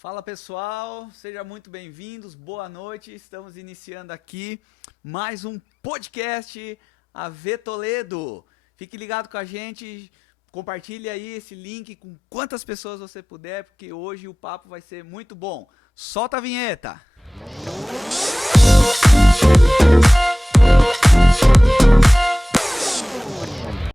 Fala pessoal, sejam muito bem-vindos, boa noite, estamos iniciando aqui mais um podcast AV Toledo. Fique ligado com a gente, compartilhe aí esse link com quantas pessoas você puder, porque hoje o papo vai ser muito bom. Solta a vinheta!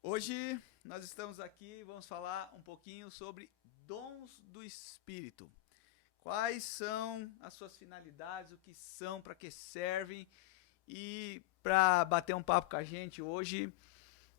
Hoje nós estamos aqui e vamos falar um pouquinho sobre dons do Espírito. Quais são as suas finalidades, o que são, para que servem. E para bater um papo com a gente hoje,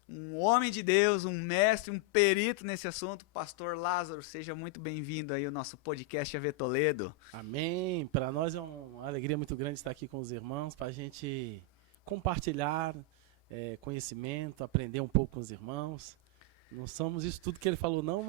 um homem de Deus, um mestre, um perito nesse assunto, Pastor Lázaro. Seja muito bem-vindo aí ao nosso podcast AV Toledo. Amém. Para nós é uma alegria muito grande estar aqui com os irmãos, para a gente compartilhar conhecimento, aprender um pouco com os irmãos. Não somos isso tudo que ele falou não,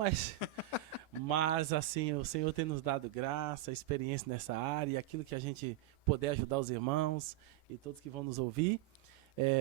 mas assim, o Senhor tem nos dado graça, experiência nessa área, e aquilo que a gente puder ajudar os irmãos e todos que vão nos ouvir,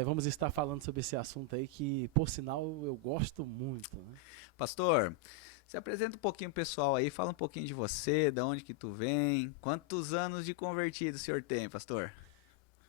vamos estar falando sobre esse assunto aí que, por sinal, eu gosto muito, né? Pastor, se apresenta um pouquinho pessoal aí, fala um pouquinho de você, de onde que tu vem, quantos anos de convertido o senhor tem, pastor?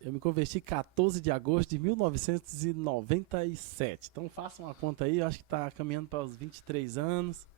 Eu me converti 14 de agosto de 1997. Então faça uma conta aí, eu acho que está caminhando para os 23 anos.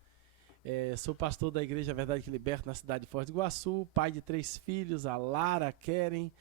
Sou pastor da Igreja Verdade que Liberta na cidade de Foz do Iguaçu, pai de 3 filhos, a Lara, a Keren,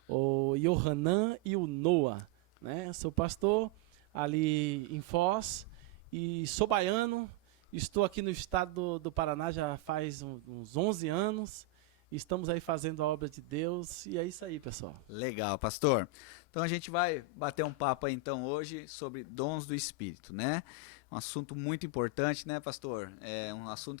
o Yohanan e o Noah, né? Sou pastor ali em Foz e sou baiano. Estou aqui no estado do Paraná já faz uns 11 anos. Estamos aí fazendo a obra de Deus e é isso aí, pessoal. Legal, pastor. Então a gente vai bater um papo aí então hoje sobre dons do Espírito, né? Um assunto muito importante, né, pastor? É um assunto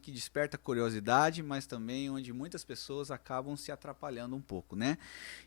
que desperta curiosidade, mas também onde muitas pessoas acabam se atrapalhando um pouco, né?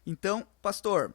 Então, pastor,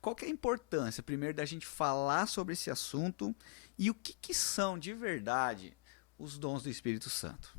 qual que é a importância, primeiro, da gente falar sobre esse assunto e o que são, de verdade, os dons do Espírito Santo?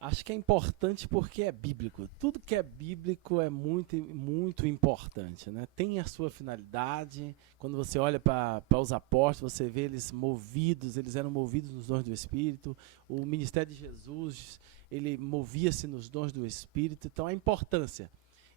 Acho que é importante porque é bíblico. Tudo que é bíblico é muito, muito importante, né? Tem a sua finalidade. Quando você olha para os apóstolos, você vê eles movidos, eles eram movidos nos dons do Espírito. O ministério de Jesus, ele movia-se nos dons do Espírito. Então, a importância.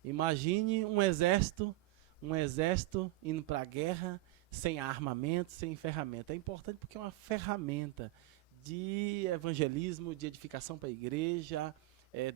Imagine um exército indo para a guerra sem armamento, sem ferramenta. É importante porque é uma ferramenta de evangelismo, de edificação para a igreja.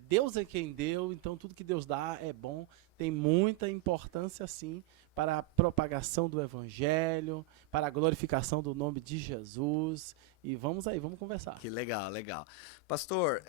Deus é quem deu, então tudo que Deus dá é bom. Tem muita importância, sim, para a propagação do evangelho, para a glorificação do nome de Jesus. E vamos aí, vamos conversar. Que legal, legal. Pastor,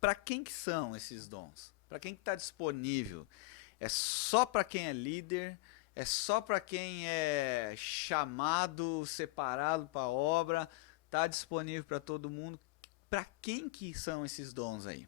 para quem que são esses dons? Para quem que está disponível? É só para quem é líder? É só para quem é chamado, separado para a obra? Está disponível para todo mundo? Para quem que são esses dons aí?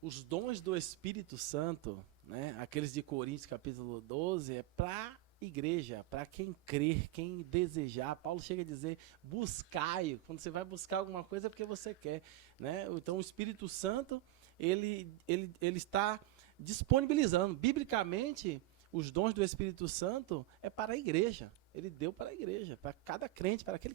Os dons do Espírito Santo, né, aqueles de Coríntios capítulo 12, é para a igreja, para quem crer, quem desejar. Paulo chega a dizer, buscai. Quando você vai buscar alguma coisa é porque você quer, né? Então o Espírito Santo, ele está disponibilizando. Biblicamente, os dons do Espírito Santo é para a igreja. Ele deu para a igreja, para cada crente, para aquele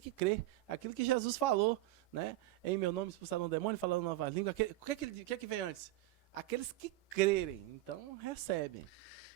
que crê. Aquilo que Jesus falou, né? Em meu nome expulsaram um demônio, falando nova língua. O que é que vem antes? Aqueles que crerem, então recebem.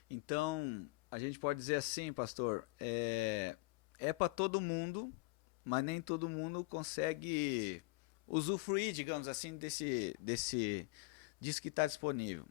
Então, a gente pode dizer assim, pastor, é para todo mundo, mas nem todo mundo consegue usufruir, digamos assim, disso que está disponível.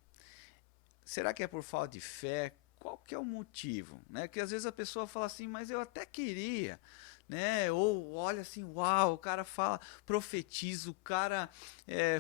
Será que é por falta de fé? Qual que é o motivo, né? Que às vezes a pessoa fala assim, mas eu até queria, né? Ou olha assim, uau, o cara fala, profetiza, o cara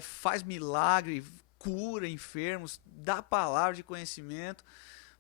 faz milagre, cura enfermos, dá palavra de conhecimento,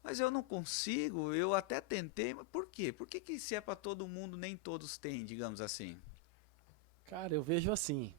mas eu não consigo, eu até tentei, mas por quê? Por que se é para todo mundo, nem todos têm, digamos assim? Cara, eu vejo assim,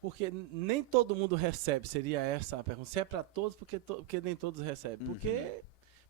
porque nem todo mundo recebe, seria essa a pergunta. Se é para todos, porque nem todos recebem. Uhum. Porque,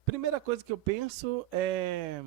primeira coisa que eu penso é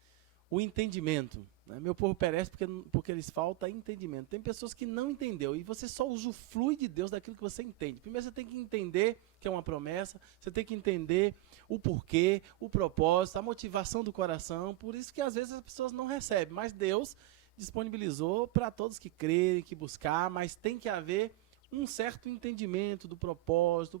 o entendimento, né? Meu povo perece porque lhes falta entendimento. Tem pessoas que não entendeu, e você só usufrui de Deus daquilo que você entende. Primeiro você tem que entender que é uma promessa, você tem que entender o porquê, o propósito, a motivação do coração. Por isso que às vezes as pessoas não recebem, mas Deus disponibilizou para todos que crerem, que buscar, mas tem que haver um certo entendimento do propósito, do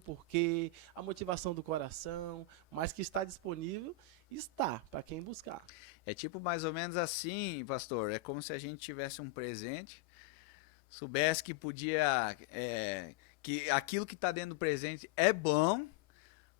porquê, a motivação do coração, mas que está disponível, está para quem buscar. É tipo mais ou menos assim, pastor, é como se a gente tivesse um presente, soubesse que podia, que aquilo que está dentro do presente é bom,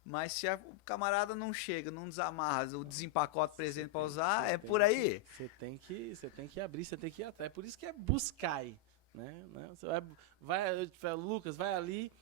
mas se o camarada não chega, não desamarra, o desempacota o presente para usar, é por aí. Você tem que abrir, você tem que ir atrás. Por isso que é buscar, né? Você Lucas, vai ali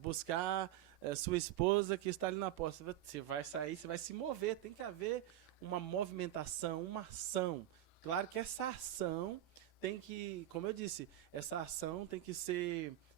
buscar sua esposa que está ali na porta. Você vai sair, você vai se mover. Tem que haver uma movimentação, uma ação. Claro que essa ação tem que, como eu disse, essa ação tem que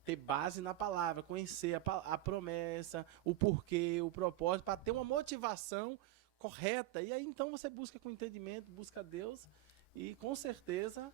ter base na palavra, conhecer a promessa, o porquê, o propósito, para ter uma motivação correta. E aí então você busca com entendimento, busca Deus e com certeza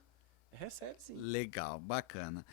recebe sim. Legal, bacana.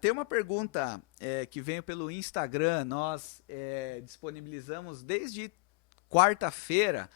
Tem uma pergunta que veio pelo Instagram, nós disponibilizamos desde quarta-feira.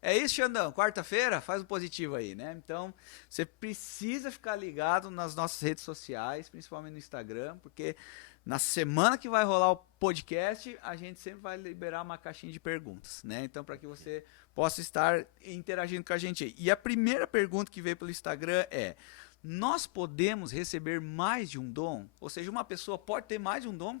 É isso, Xandão? Quarta-feira? Faz o positivo aí, né? Então, você precisa ficar ligado nas nossas redes sociais, principalmente no Instagram, porque na semana que vai rolar o podcast, a gente sempre vai liberar uma caixinha de perguntas, né? Então, para que você possa estar interagindo com a gente aí. E a primeira pergunta que veio pelo Instagram é: nós podemos receber mais de um dom? Ou seja, uma pessoa pode ter mais de um dom?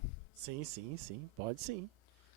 Sim, pode sim.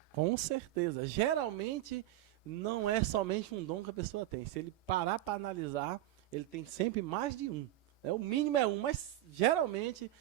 Com certeza. Geralmente não é somente um dom que a pessoa tem. Se ele parar para analisar, ele tem sempre mais de um. O mínimo é um, mas geralmente,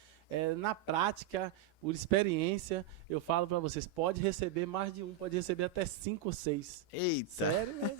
na prática, por experiência, eu falo para vocês, pode receber mais de um, pode receber até 5 ou 6. Eita! Sério mesmo.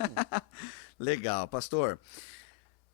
Legal, pastor.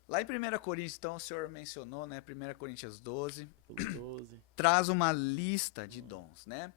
Lá em 1 Coríntios, então, o senhor mencionou, né? 1 Coríntios 12. Traz uma lista de dons, né?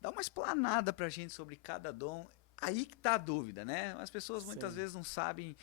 Dá uma explanada pra gente sobre cada dom. Aí que tá a dúvida, né? As pessoas muitas vezes não sabem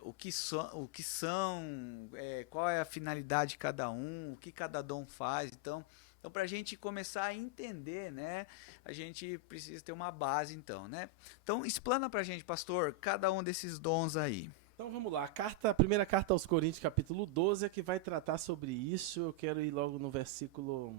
o que são, qual é a finalidade de cada um, o que cada dom faz. Então para a gente começar a entender, né? A gente precisa ter uma base, então, né? Então, explana pra gente, pastor, cada um desses dons aí. Então vamos lá, a primeira carta aos Coríntios, capítulo 12, é que vai tratar sobre isso. Eu quero ir logo no versículo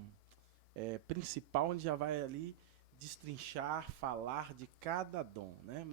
principal, onde já vai ali destrinchar, falar de cada dom, né?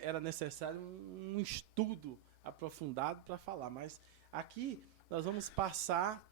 Era necessário um estudo aprofundado para falar, mas aqui nós vamos passar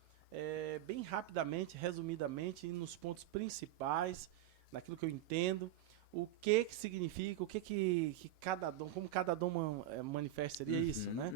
bem rapidamente, resumidamente, nos pontos principais, naquilo que eu entendo, o que significa, o que cada dom, como cada dom manifestaria isso, né?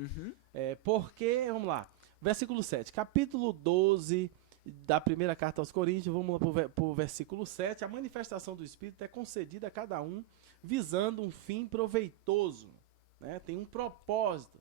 Porque, vamos lá, versículo 7, capítulo 12 da primeira carta aos Coríntios, vamos lá para o versículo 7, a manifestação do Espírito é concedida a cada um visando um fim proveitoso, né? Tem um propósito,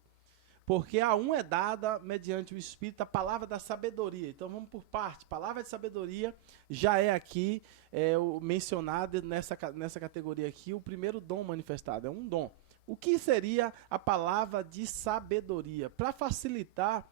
porque a um é dada, mediante o Espírito, a palavra da sabedoria. Então vamos por parte, palavra de sabedoria já é aqui mencionada nessa categoria aqui, o primeiro dom manifestado, é um dom. O que seria a palavra de sabedoria? Para facilitar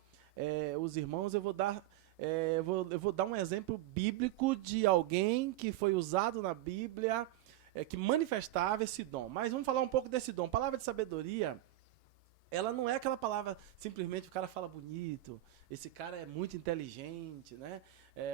os irmãos, eu vou dar um exemplo bíblico de alguém que foi usado na Bíblia, que manifestava esse dom. Mas vamos falar um pouco desse dom. Palavra de sabedoria, ela não é aquela palavra, simplesmente o cara fala bonito, esse cara é muito inteligente, né?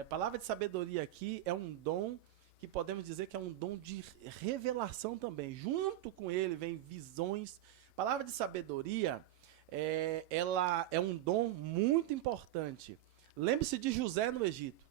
Palavra de sabedoria aqui é um dom que podemos dizer que é um dom de revelação também. Junto com ele vem visões. Palavra de sabedoria, ela é um dom muito importante. Lembre-se de José no Egito.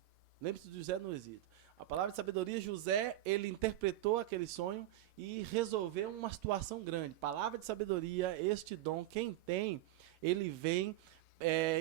A palavra de sabedoria, José, ele interpretou aquele sonho e resolveu uma situação grande. Palavra de sabedoria, este dom, quem tem, ele vem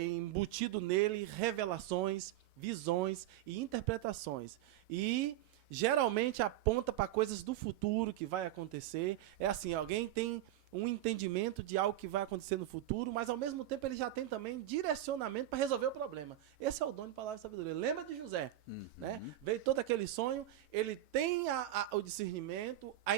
embutido nele revelações, visões e interpretações. E geralmente aponta para coisas do futuro que vai acontecer. É assim, alguém tem um entendimento de algo que vai acontecer no futuro, mas ao mesmo tempo ele já tem também direcionamento para resolver o problema. Esse é o dom de palavra de sabedoria. Lembra de José, né? Veio todo aquele sonho, ele tem o discernimento, a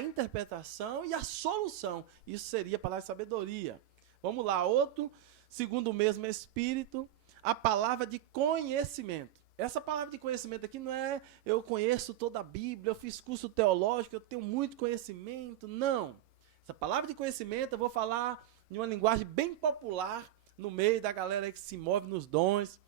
interpretação e a solução. Isso seria a palavra de sabedoria. Vamos lá, outro, segundo o mesmo Espírito, a palavra de conhecimento. Essa palavra de conhecimento aqui não é eu conheço toda a Bíblia, eu fiz curso teológico, eu tenho muito conhecimento. Não. Essa palavra de conhecimento eu vou falar em uma linguagem bem popular no meio da galera aí que se move nos dons.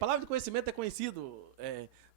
Palavra de conhecimento é conhecido,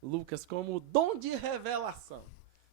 Lucas, como dom de revelação.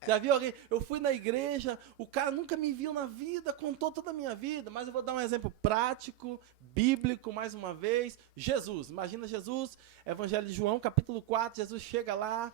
Já viu alguém? Eu fui na igreja, o cara nunca me viu na vida, contou toda a minha vida, mas eu vou dar um exemplo prático, bíblico, mais uma vez. Jesus, imagina Jesus, Evangelho de João, capítulo 4, Jesus chega lá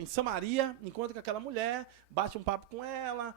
em Samaria, encontra com aquela mulher, bate um papo com ela,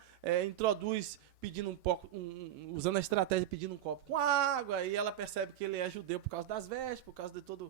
introduz pedindo um pouco, usando a estratégia pedindo um copo com água, e ela percebe que ele é judeu por causa das vestes, por causa de toda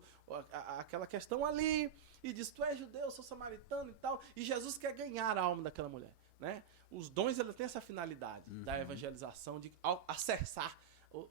aquela questão ali, e diz, tu és judeu, eu sou samaritano e tal, e Jesus quer ganhar a alma daquela mulher, né? Os dons, ele tem essa finalidade da evangelização, de acessar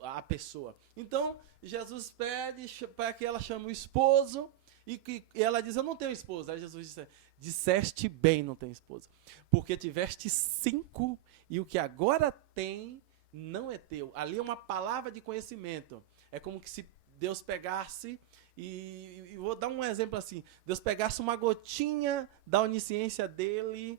a pessoa. Então, Jesus pede para que ela chame o esposo, e ela diz, eu não tenho esposa. Aí Jesus disse, disseste bem, não tem esposa, porque tiveste 5, e o que agora tem não é teu. Ali é uma palavra de conhecimento. É como que se Deus pegasse, e vou dar um exemplo assim, Deus pegasse uma gotinha da onisciência dele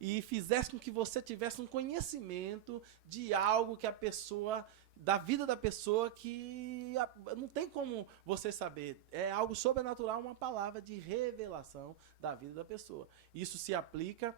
e fizesse com que você tivesse um conhecimento de algo que a pessoa, da vida da pessoa, que não tem como você saber. É algo sobrenatural, uma palavra de revelação da vida da pessoa. Isso se aplica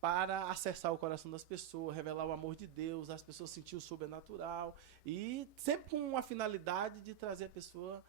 para acessar o coração das pessoas, revelar o amor de Deus, as pessoas sentir o sobrenatural, e sempre com uma finalidade de trazer a pessoa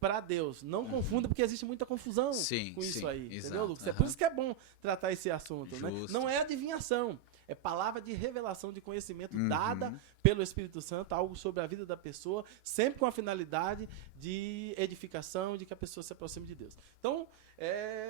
para Deus. Não confunda, porque existe muita confusão com isso aí. Exato. Entendeu, Lucas? É por isso que é bom tratar esse assunto. Né? Não é adivinhação. É palavra de revelação, de conhecimento dada pelo Espírito Santo, algo sobre a vida da pessoa, sempre com a finalidade de edificação, de que a pessoa se aproxime de Deus. Então,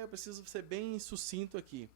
eu preciso ser bem sucinto aqui.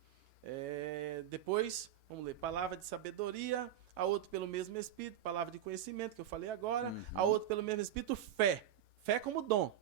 Depois, vamos ler, palavra de sabedoria, a outro pelo mesmo Espírito, palavra de conhecimento, que eu falei agora, a outro pelo mesmo Espírito, fé. Fé como dom.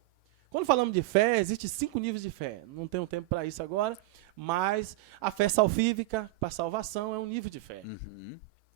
Quando falamos de fé, existem 5 níveis de fé. Não tenho tempo para isso agora, mas a fé salvífica para salvação é um nível de fé.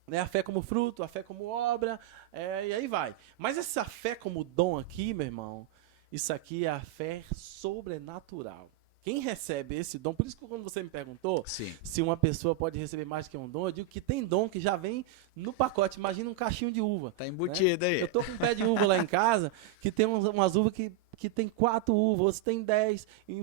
A fé como fruto, a fé como obra, e aí vai. Mas essa fé como dom aqui, meu irmão, isso aqui é a fé sobrenatural. Quem recebe esse dom, por isso que quando você me perguntou se uma pessoa pode receber mais que um dom, eu digo que tem dom que já vem no pacote. Imagina um cachinho de uva. Tá embutido aí. Eu tô com um pé de uva lá em casa, que tem umas uvas que tem 4 uvas, outros tem 10. E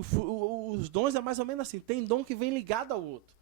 os dons é mais ou menos assim. Tem dom que vem ligado ao outro.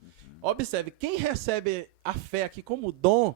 Observe, quem recebe a fé aqui como dom,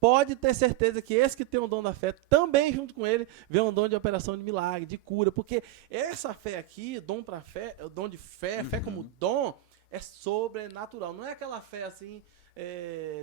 pode ter certeza que esse que tem o dom da fé, também junto com ele, vê um dom de operação de milagre, de cura. Porque essa fé aqui, dom para fé, o dom de fé, fé como dom, é sobrenatural. Não é aquela fé assim,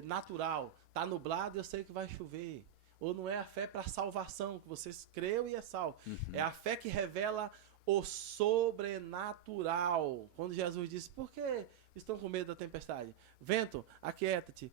natural. Tá nublado e eu sei que vai chover. Ou não é a fé para salvação, que você creu e é salvo. É a fé que revela o sobrenatural. Quando Jesus disse, por que estão com medo da tempestade? Vento, aquieta-te.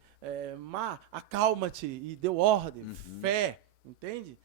Mar, acalma-te. E deu ordem. Fé, entende?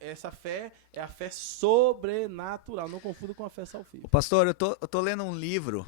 Essa fé é a fé sobrenatural. Não confunda com a fé salvífica. Pastor, eu tô lendo um livro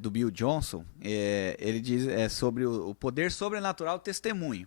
do Bill Johnson. Ele diz sobre o poder sobrenatural do testemunho.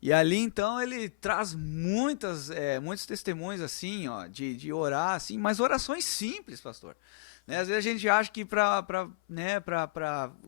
E ali, então, ele traz muitos testemunhos, assim, ó, de orar, assim, mas orações simples, pastor. Né? Às vezes a gente acha que para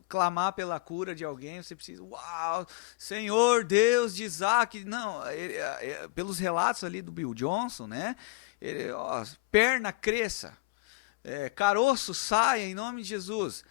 clamar pela cura de alguém, você precisa, uau, Senhor Deus de Isaac. Não, pelos relatos ali do Bill Johnson, né? Perna cresça, caroço saia em nome de Jesus.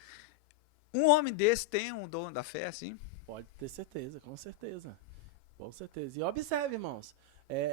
Um homem desse tem um dom da fé, assim? Pode ter certeza, com certeza. Com certeza. E observe, irmãos,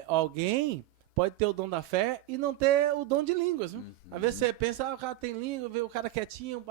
alguém pode ter o dom da fé e não ter o dom de línguas. Viu? Às vezes você pensa, o cara tem língua, vê o cara quietinho.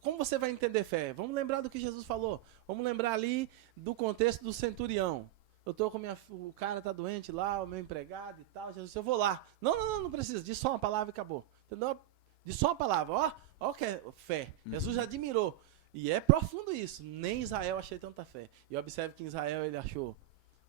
Como você vai entender fé? Vamos lembrar do que Jesus falou. Vamos lembrar ali do contexto do centurião. Eu tô com o cara tá doente lá, o meu empregado e tal. Jesus, eu vou lá. Não precisa. Diz só uma palavra e acabou. Entendeu? Diz só uma palavra. Ó o que é fé. Jesus já admirou. E é profundo isso. Nem em Israel achei tanta fé. E observe que em Israel ele achou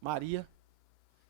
Maria,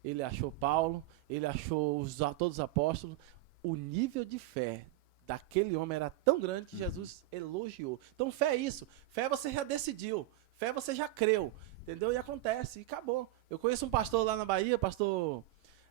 ele achou Paulo, ele achou todos os apóstolos. O nível de fé daquele homem era tão grande que Jesus elogiou. Então fé é isso. Fé você já decidiu. Fé você já creu. Entendeu? E acontece. E acabou. Eu conheço um pastor lá na Bahia, pastor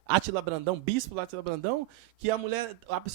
Átila Brandão, bispo lá Átila Brandão, que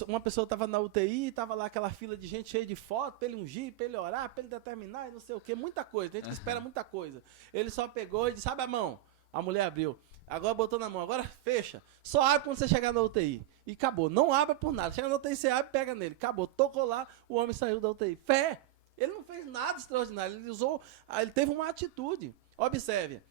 uma pessoa estava na UTI e estava lá aquela fila de gente cheia de foto, para ele ungir, para ele orar, para ele determinar e não sei o quê, muita coisa, tem gente que espera muita coisa. Ele só pegou e disse, sabe a mão A mulher abriu. Agora botou na mão, agora fecha. Só abre quando você chegar na UTI. E acabou. Não abre por nada. Chega na UTI, você abre e pega nele. Acabou. Tocou lá, o homem saiu da UTI. Fé. Ele não fez nada extraordinário. Ele teve uma atitude. Observe.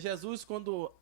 Jesus, quando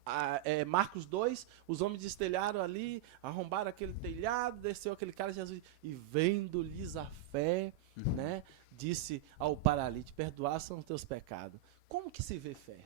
Marcos 2, os homens destelharam ali, arrombaram aquele telhado, desceu aquele cara, Jesus, e vendo-lhes a fé, né, disse ao paralítico, perdoar são os teus pecados. Como que se vê fé?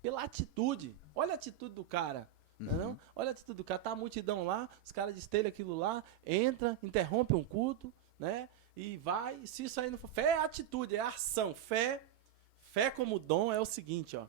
Pela atitude. Olha a atitude do cara. Não? Olha a atitude do cara. Tá a multidão lá, os caras destelham aquilo lá, entra, interrompe um culto, né, e vai. Se isso aí não for... Fé é atitude, é ação. Fé como dom é o seguinte, ó.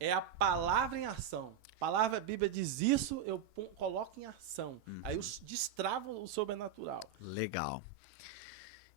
É a palavra em ação. A palavra, a Bíblia diz isso, eu coloco em ação. Aí eu destravo o sobrenatural. Legal.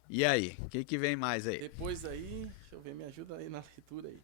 E aí? O que vem mais aí? Depois aí, deixa eu ver, me ajuda aí na leitura aí.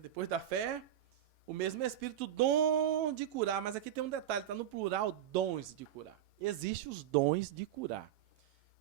Depois da fé, o mesmo Espírito, dom de curar. Mas aqui tem um detalhe, está no plural, dons de curar. Existem os dons de curar.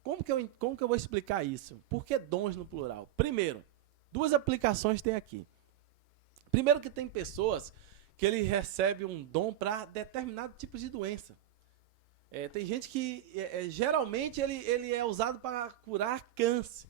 Como que eu vou explicar isso? Por que dons no plural? Primeiro, duas aplicações tem aqui. Primeiro que tem pessoas que ele recebe um dom para determinado tipo de doença. Tem gente que, geralmente, ele é usado para curar câncer.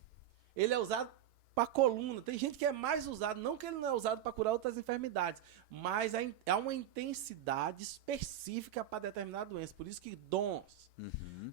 Ele é usado para coluna. Tem gente que é mais usado, não que ele não é usado para curar outras enfermidades, mas há uma intensidade específica para determinada doença. Por isso que dons.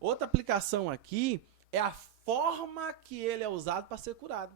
Outra aplicação aqui é a forma que ele é usado para ser curado.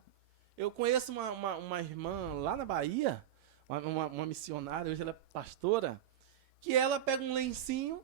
Eu conheço uma irmã lá na Bahia, uma missionária, hoje ela é pastora, que ela pega um lencinho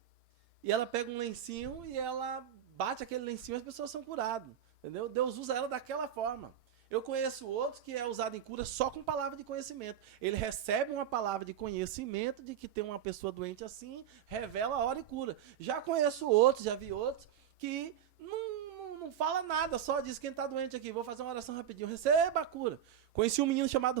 e ela bate aquele lencinho e as pessoas são curadas, entendeu? Deus usa ela daquela forma. Eu conheço outros que é usado em cura só com palavra de conhecimento. Ele recebe uma palavra de conhecimento de que tem uma pessoa doente assim, revela a hora e cura. Já conheço outros, já vi outros que não fala nada, só diz quem está doente aqui, vou fazer uma oração rapidinho, receba a cura. Conheci um menino chamado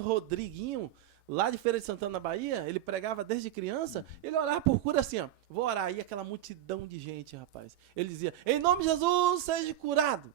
Rodriguinho, lá de Feira de Santana, na Bahia, ele pregava desde criança, ele orava por cura assim, ó, vou orar, aí aquela multidão de gente, rapaz. Ele dizia, em nome de Jesus, seja curado.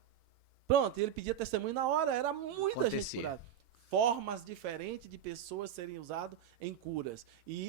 Pronto, e ele pedia testemunho na hora, era muita gente curada. Formas diferentes de pessoas serem usadas em curas,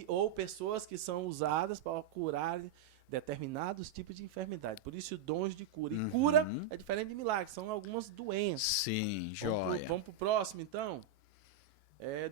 ou pessoas que são usadas para curar determinados tipos de enfermidade. Por isso, dons de cura. E cura é diferente de milagre, são algumas doenças. Sim, joia. Vamos para o próximo, então.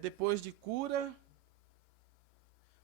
Depois de cura,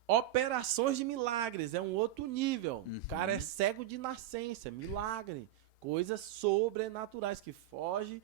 operações de milagres, é um outro nível. O cara é cego de nascença, milagre. Coisas sobrenaturais que fogem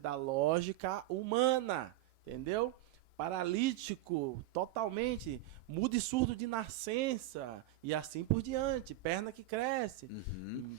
da lógica humana, entendeu? Paralítico, totalmente, mudo e surdo de nascença, e assim por diante, perna que cresce,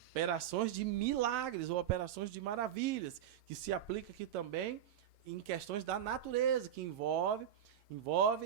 operações de milagres ou operações de maravilhas, que se aplica aqui também em questões da natureza, que envolve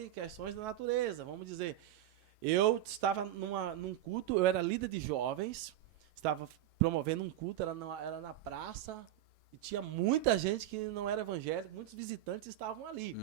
questões da natureza. Vamos dizer, eu estava num culto, eu era líder de jovens, estava promovendo um culto, era na praça, e tinha muita gente que não era evangélica, muitos visitantes estavam ali.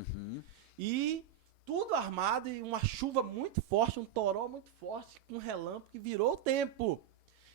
E tudo armado, e uma chuva muito forte, um toró muito forte, com relâmpago, que virou o tempo.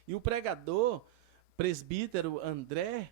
E o pregador, presbítero André,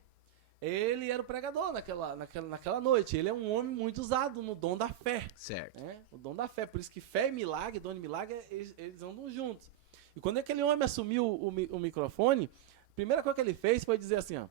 ele era o pregador naquela noite. Ele é um homem muito usado no dom da fé. Certo. O dom da fé. Por isso que fé e milagre, dom de milagre, eles andam juntos. E quando aquele homem assumiu o microfone, a primeira coisa que ele fez foi dizer assim, ó,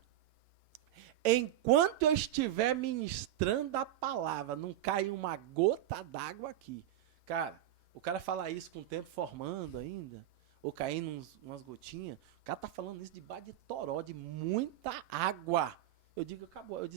enquanto eu estiver ministrando a palavra, não cai uma gota d'água aqui. Cara, o cara fala isso com o tempo formando ainda, ou caindo umas gotinhas. O cara tá falando isso debaixo de toró, de muita água. Eu disse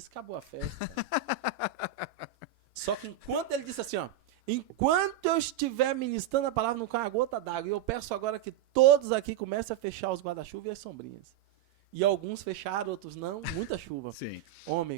que acabou a festa. Só que enquanto ele disse assim, ó, enquanto eu estiver ministrando a palavra, não cai uma gota d'água. E eu peço agora que todos aqui comecem a fechar os guarda-chuva e as sombrinhas. E alguns fecharam, outros não, muita chuva. Sim.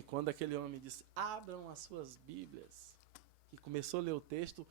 Quando aquele homem disse, abram as suas Bíblias, e começou a ler o texto,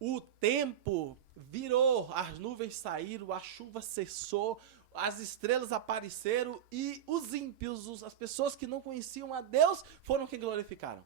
o tempo virou, as nuvens saíram, a chuva cessou, as estrelas apareceram, e os ímpios, as pessoas que não conheciam a Deus, foram quem glorificaram.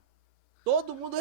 Todo mundo,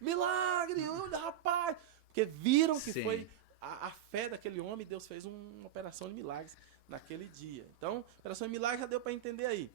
milagre, olha, rapaz, porque viram que foi a fé daquele homem, Deus fez uma operação de milagres naquele dia. Então, operação de milagre já deu para entender aí.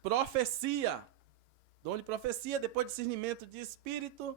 Profecia. Dom de profecia, depois discernimento de espírito,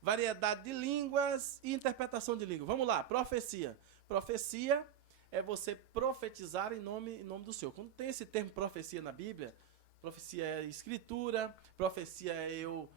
variedade de línguas e interpretação de língua. Vamos lá, profecia. Profecia é você profetizar em nome do Senhor. Quando tem esse termo profecia na Bíblia, profecia é escritura, profecia é eu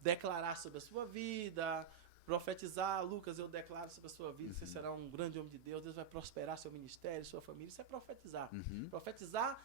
declarar sobre a sua vida, profetizar, Lucas, eu declaro sobre a sua vida, você será um grande homem de Deus, Deus vai prosperar seu ministério, sua família, isso é profetizar. Profetizar,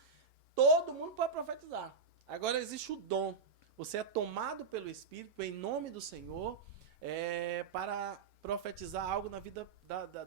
todo mundo pode profetizar. Agora existe o dom, você é tomado pelo Espírito em nome do Senhor para profetizar algo na vida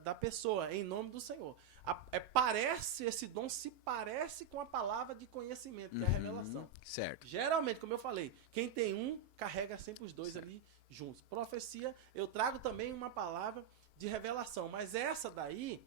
da pessoa, em nome do Senhor. Esse dom se parece com a palavra de conhecimento, que é a revelação. Certo. Geralmente, como eu falei, quem tem um, carrega sempre os dois ali juntos. Profecia, eu trago também uma palavra de revelação, mas essa daí,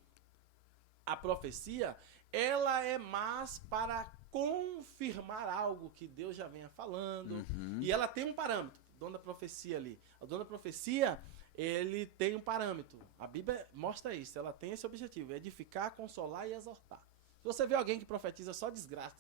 a profecia, ela é mais para confirmar algo que Deus já venha falando, e ela tem um parâmetro, o dom da profecia ali. O dom da profecia, ele tem um parâmetro. A Bíblia mostra isso, ela tem esse objetivo, edificar, consolar e exortar. Se você vê alguém que profetiza só desgraça,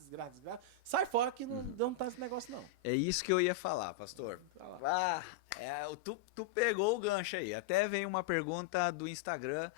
sai fora que não tá esse negócio, não. É isso que eu ia falar, pastor. Tu pegou o gancho aí. Até veio uma pergunta do Instagram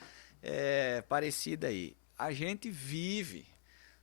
parecida aí. A gente vive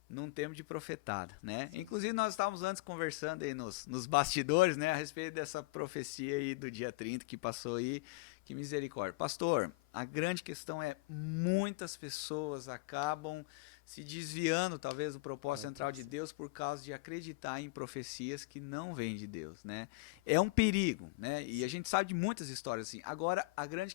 num tempo de profetada, né? Inclusive nós estávamos antes conversando aí nos bastidores, né? A respeito dessa profecia aí do dia 30 que passou aí. Que misericórdia. Pastor, a grande questão é muitas pessoas acabam se desviando talvez do propósito central de Deus por causa de acreditar em profecias que não vêm de Deus, né? É um perigo, né? E a gente sabe de muitas histórias assim. Agora, a grande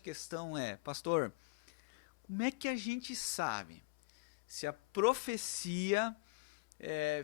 questão é, pastor, como é que a gente sabe se a profecia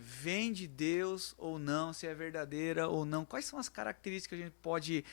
vem de Deus ou não, se é verdadeira ou não? Quais são as características que a gente pode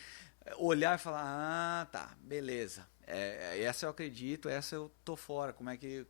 olhar e falar, tá, beleza, essa eu acredito, essa eu tô fora,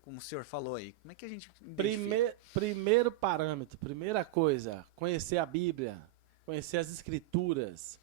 como o senhor falou aí, como é que a gente identifica? Primeiro parâmetro, primeira coisa, conhecer a Bíblia, conhecer as Escrituras.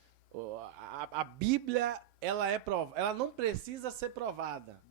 A Bíblia, ela não precisa ser provada.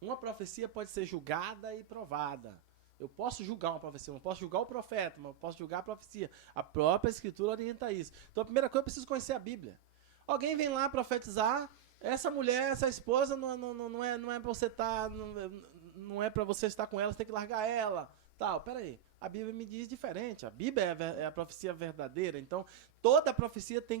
Uma profecia pode ser julgada e provada. Eu posso julgar uma profecia, não posso julgar o profeta, mas eu posso julgar a profecia. A própria Escritura orienta isso. Então a primeira coisa, eu preciso conhecer a Bíblia. Alguém vem lá profetizar, essa mulher, essa esposa não é para você estar, não é para você estar com ela, você tem que largar ela. Tal, peraí, a Bíblia me diz diferente, a Bíblia é a profecia verdadeira, então toda a profecia tem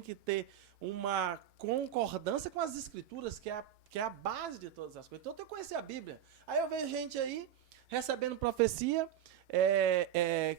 que ter uma concordância com as Escrituras, que é a base de todas as coisas. Então eu tenho que conhecer a Bíblia. Aí eu vejo gente aí recebendo profecia,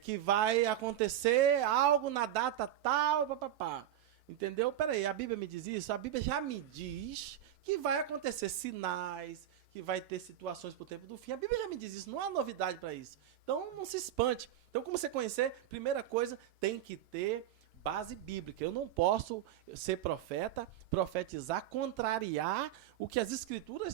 que vai acontecer algo na data tal, papapá. Entendeu? Peraí, a Bíblia me diz isso? A Bíblia já me diz que vai acontecer sinais, que vai ter situações pro tempo do fim. A Bíblia já me diz isso, não há novidade para isso. Então, não se espante. Então, como você conhecer, primeira coisa, tem que ter base bíblica. Eu não posso ser profeta, profetizar, contrariar o que as Escrituras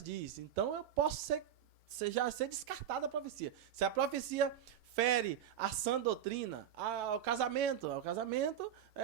dizem. Então, eu posso ser descartada a profecia. Se a profecia fere a sã doutrina, o casamento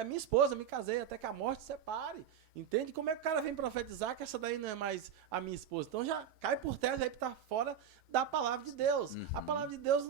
minha esposa, me casei até que a morte separe, entende? Como é que o cara vem profetizar que essa daí não é mais a minha esposa? Então já cai por terra, já está fora da palavra de Deus. A palavra de Deus,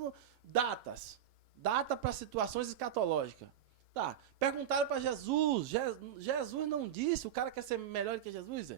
data para situações escatológicas. Tá, perguntaram para Jesus, Jesus não disse, o cara quer ser melhor que Jesus,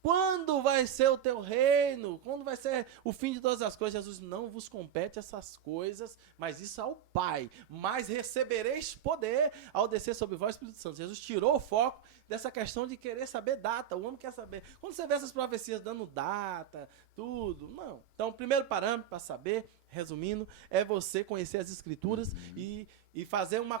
Quando vai ser o teu reino? Quando vai ser o fim de todas as coisas? Jesus, não vos compete essas coisas, mas isso ao Pai. Mas recebereis poder ao descer sobre vós, Espírito Santo. Jesus tirou o foco dessa questão de querer saber data. O homem quer saber. Quando você vê essas profecias dando data, tudo, não. Então, o primeiro parâmetro para saber, resumindo, é você conhecer as Escrituras e fazer uma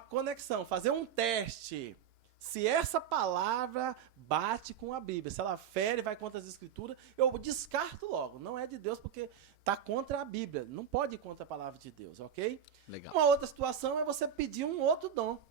conexão, fazer um teste. Se essa palavra bate com a Bíblia, se ela fere, vai contra as Escrituras, eu descarto logo. Não é de Deus porque está contra a Bíblia. Não pode ir contra a palavra de Deus, ok? Legal. Uma outra situação é você pedir um outro dom,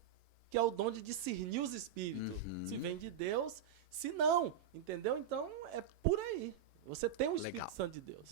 que é o dom de discernir os espíritos. Se vem de Deus, se não, entendeu? Então, é por aí. Você tem o Espírito Santo de Deus.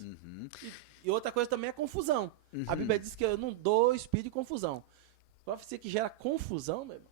E outra coisa também é confusão. A Bíblia diz que eu não dou espírito de confusão. Profecia que gera confusão, meu irmão.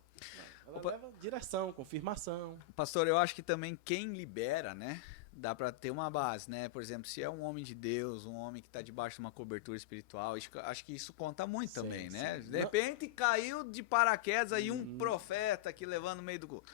Ela leva direção, confirmação. Pastor, eu acho que também quem libera, né, dá pra ter uma base, né? Por exemplo, se é um homem de Deus, um homem que tá debaixo de uma cobertura espiritual, acho que isso conta muito Sim, também, sim. né? De repente caiu de paraquedas aí um profeta aqui levando no meio do...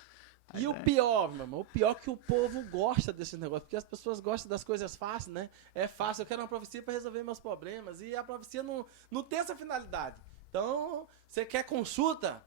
E o pior, meu irmão, o pior é que o povo gosta desse negócio, porque as pessoas gostam das coisas fáceis, né? É fácil, eu quero uma profecia para resolver meus problemas, e a profecia não tem essa finalidade. Então, você quer consulta?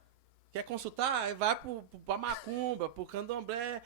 Quer consultar? Aí vai pra macumba, pro candomblé,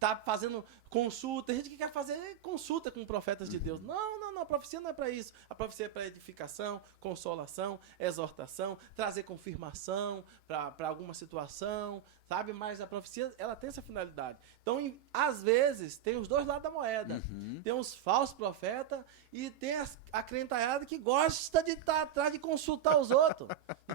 tá fazendo consulta. Tem gente que quer fazer consulta com profetas de Deus. Não, a profecia não é para isso. A profecia é para edificação, consolação, exortação, trazer confirmação para alguma situação, sabe? Mas a profecia, ela tem essa finalidade. Então, às vezes, tem os dois lados da moeda. Tem os falsos profetas e tem a crentalhada que gosta de estar atrás de consultar os outros. E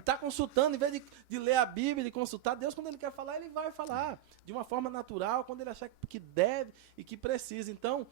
tá consultando, em vez de ler a Bíblia, de consultar Deus, quando ele quer falar, ele vai falar de uma forma natural, quando ele achar que deve e que precisa. Então,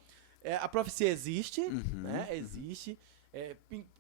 a profecia existe, né? Existe.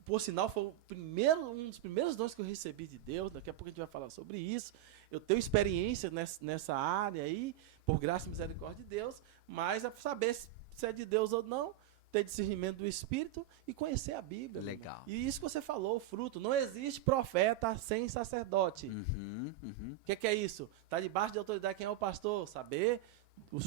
Por sinal, foi um dos primeiros dons que eu recebi de Deus. Daqui a pouco a gente vai falar sobre isso. Eu tenho experiência nessa área aí, por graça e misericórdia de Deus, mas é para saber se é de Deus ou não, ter discernimento do Espírito e conhecer a Bíblia. Legal. E isso que você falou, o fruto. Não existe profeta sem sacerdote. O que é isso? Está debaixo de autoridade. Quem é o pastor? Saber os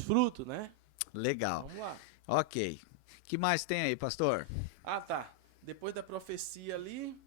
frutos, né? Legal. Vamos lá. Ok. O que mais tem aí, pastor? Ah, tá. Depois da profecia ali,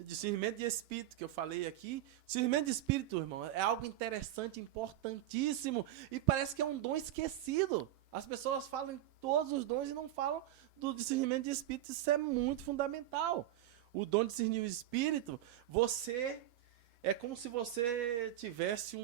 discernimento de espírito, que eu falei aqui. Discernimento de espírito, irmão, é algo interessante, importantíssimo. E parece que é um dom esquecido. As pessoas falam em todos os dons e não falam do discernimento de espírito. Isso é muito fundamental. O dom de discernir o espírito, é como se você tivesse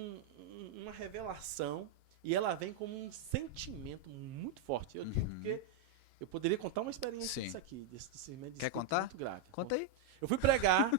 uma revelação e ela vem como um sentimento muito forte. Eu digo porque eu poderia contar uma experiência disso aqui, desse discernimento de Quer espírito contar? muito grave. Conta aí. Eu fui pregar,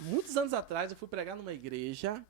muitos anos atrás, eu fui pregar numa igreja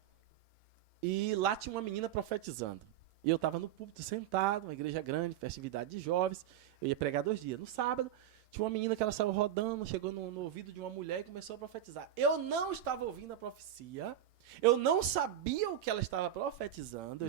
e lá tinha uma menina profetizando. E eu estava no púlpito sentado, uma igreja grande, festividade de jovens, eu ia pregar 2 dias. No sábado, tinha uma menina que ela saiu rodando, chegou no ouvido de uma mulher e começou a profetizar. Eu não estava ouvindo a profecia, eu não sabia o que ela estava profetizando,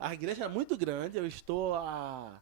a igreja era muito grande, eu estou a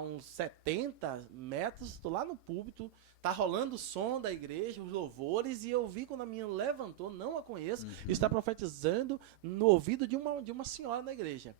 uns 70 metros, estou lá no púlpito, tá rolando o som da igreja, os louvores, e eu vi quando a menina levantou, não a conheço, está profetizando no ouvido de uma senhora na igreja.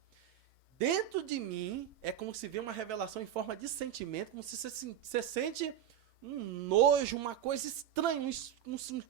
Dentro de mim, é como se vê uma revelação em forma de sentimento, como se você sente um nojo, uma coisa estranha,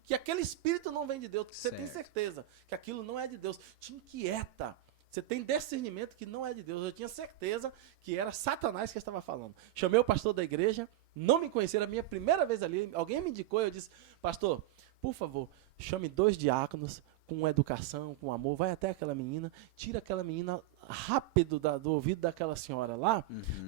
que aquele espírito não vem de Deus, que você tem certeza que aquilo não é de Deus, te inquieta. Você tem discernimento que não é de Deus. Eu tinha certeza que era Satanás que estava falando. Chamei o pastor da igreja, não me conheceram, a minha primeira vez ali, alguém me indicou, eu disse, pastor, por favor, chame 2 diáconos com educação, com amor, vai até aquela menina, tira aquela menina rápido do ouvido daquela senhora lá,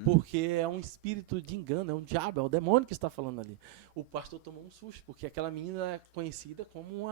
porque é um espírito de engano, é um diabo, é o demônio que está falando ali. O pastor tomou um susto, porque aquela menina é conhecida como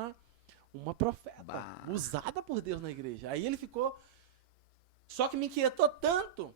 uma profeta, usada por Deus na igreja. Aí ele ficou... Só que me inquietou tanto.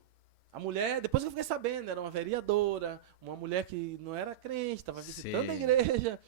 A mulher, depois que eu fiquei sabendo, era uma vereadora, uma mulher que não era crente, estava visitando a igreja.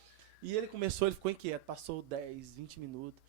E ele ficou inquieto. Passou 10, 20 minutos.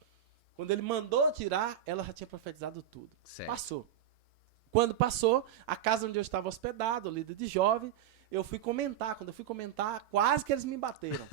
Quando ele mandou tirar, ela já tinha profetizado tudo. Certo. Passou. Quando passou, a casa onde eu estava hospedado, líder de jovem, eu fui comentar. Quando eu fui comentar, quase que eles me bateram.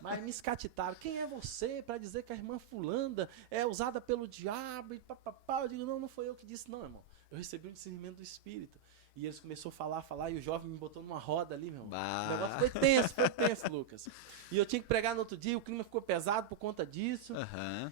Mas me escatitaram. Quem é você para dizer que a irmã fulana é usada pelo diabo? E papapá. Eu digo, não foi eu que disse, não, irmão. Eu recebi um discernimento do Espírito. E eles começaram a falar, e o jovem me botou numa roda ali, meu irmão. O negócio foi tenso, Lucas. E eu tinha que pregar no outro dia, o clima ficou pesado por conta disso.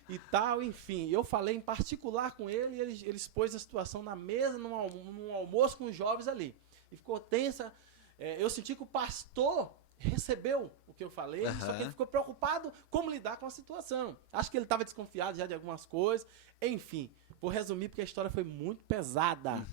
E tal, enfim. Eu falei em particular com ele, e ele expôs a situação na mesa, num almoço com os jovens ali. E ficou tensa. Eu senti que o pastor recebeu o que eu falei, só que ele ficou preocupado como lidar com a situação. Acho que ele estava desconfiado já de algumas coisas. Enfim, vou resumir porque a história foi muito pesada.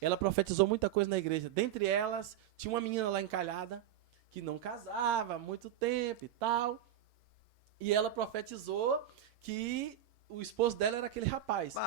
Ela profetizou muita coisa na igreja. Dentre elas, tinha uma menina lá encalhada, que não casava há muito tempo e tal. E ela profetizou que o esposo dela era aquele rapaz. O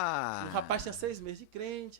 rapaz tinha 6 meses de crente.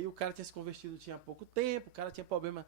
E o cara tinha se convertido tinha pouco tempo, o cara tinha problema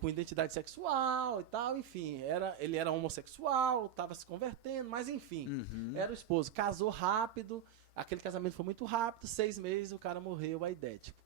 com identidade sexual e tal, enfim, ele era homossexual, estava se convertendo, mas enfim, era o esposo, casou rápido, aquele casamento foi muito rápido, 6 meses o cara morreu aidético.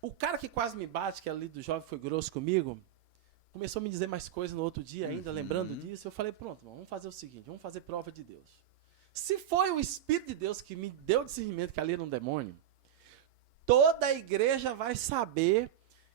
O cara que quase me bate, que ali do jovem foi grosso comigo, começou a me dizer mais coisas no outro dia ainda, lembrando disso. Eu falei, pronto, vamos fazer o seguinte, vamos fazer prova de Deus. Se foi o Espírito de Deus que me deu discernimento que ali era um demônio, toda a igreja vai saber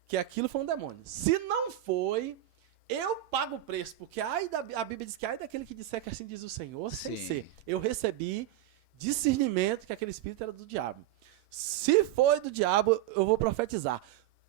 que aquilo foi um demônio. Se não foi, eu pago o preço, porque a Bíblia diz que ai daquele que disser que assim diz o Senhor, sem ser. Eu recebi discernimento que aquele espírito era do diabo. Se foi do diabo, eu vou profetizar.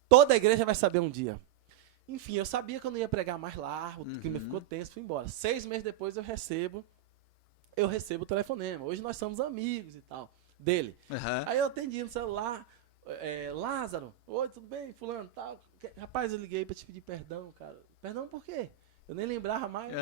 Toda a igreja vai saber um dia. Enfim, eu sabia que eu não ia pregar mais lá, o clima ficou tenso, fui embora. 6 meses depois eu recebo o telefonema. Hoje nós somos amigos e tal, dele. Aí eu atendi no celular, Lázaro, oi, tudo bem, fulano, tal. Rapaz, eu liguei pra te pedir perdão, cara. Perdão por quê? Eu nem lembrava mais.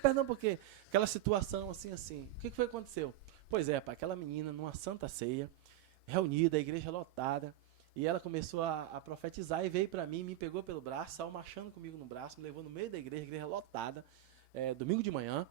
Perdão por quê? Aquela situação assim. O que foi que aconteceu? Pois é, pai, aquela menina numa santa ceia, reunida, a igreja lotada, e ela começou a profetizar e veio pra mim, me pegou pelo braço, saiu marchando comigo no braço, me levou no meio da igreja lotada, domingo de manhã,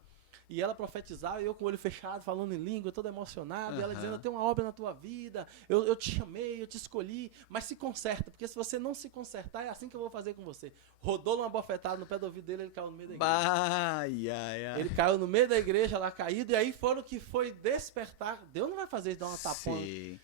e ela profetizava, e eu com o olho fechado, falando em língua, todo emocionado, e ela dizendo, eu tenho uma obra na tua vida, eu te chamei, eu te escolhi, mas se conserta, porque se você não se consertar, é assim que eu vou fazer com você. Rodou uma bofetada no pé do ouvido dele, ele caiu no meio da igreja. Ele caiu no meio da igreja, lá caído, e aí foram que foi despertar. Deus não vai fazer isso, dar uma tapona.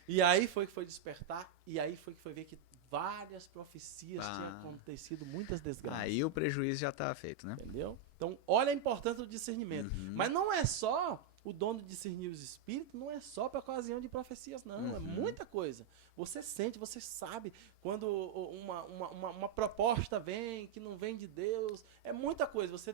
E aí foi que foi despertar, e aí foi que foi ver que várias profecias tinham acontecido, muitas desgraças. Aí o prejuízo já estava feito, né? Entendeu? Então, olha a importância do discernimento. Mas não é só o dom de discernir os espíritos, não é só para ocasião de profecias, não. É muita coisa. Você sente, você sabe quando uma proposta vem, que não vem de Deus. É muita coisa. Você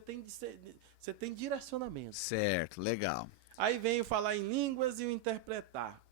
tem direcionamento. Certo, legal. Aí vem o falar em línguas e o interpretar.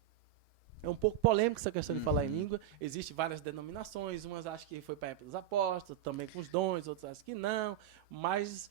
É um pouco polêmico essa questão de falar em língua. Existem várias denominações. Umas acham que foi para a época dos apóstolos, também com os dons, outras acham que não. Mas,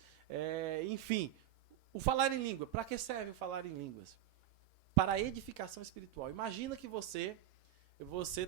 enfim, o falar em língua. Para que serve o falar em línguas? Para a edificação espiritual. Imagina que você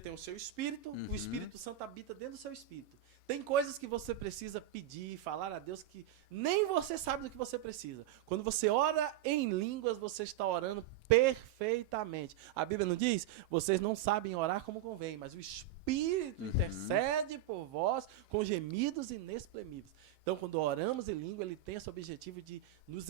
tem o seu espírito, o Espírito Santo habita dentro do seu espírito. Tem coisas que você precisa pedir, falar a Deus que nem você sabe do que você precisa. Quando você ora em línguas, você está orando perfeitamente. A Bíblia não diz? Vocês não sabem orar como convém, mas o Espírito intercede por vós com gemidos inexprimíveis. Então, quando oramos em língua, ele tem esse objetivo de nos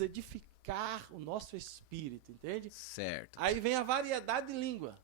edificar o nosso espírito, entende? Certo. Aí vem a variedade de língua.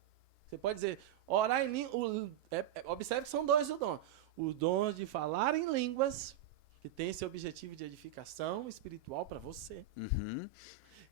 Você pode dizer, orar em língua. Observe que são 2 o dom. O dom de falar em línguas, que tem esse objetivo de edificação espiritual para você.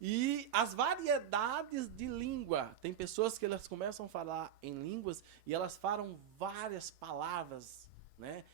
E as variedades de língua. Tem pessoas que elas começam a falar em línguas e elas falam várias palavras, né?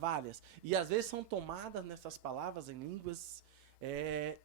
Várias. E às vezes são tomadas nessas palavras em línguas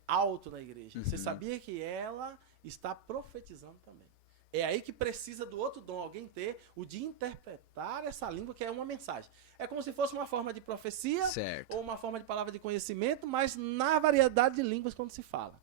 alto na igreja. Você sabia que ela está profetizando também. É aí que precisa do outro dom, alguém ter o de interpretar essa língua, que é uma mensagem. É como se fosse uma forma de profecia, ou uma forma de palavra de conhecimento, mas na variedade de línguas quando se fala.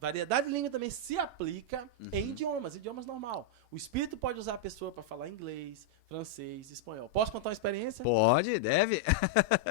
Variedade de língua também se aplica em idiomas normal. O Espírito pode usar a pessoa para falar inglês, francês, espanhol. Posso contar uma experiência? Pode, deve.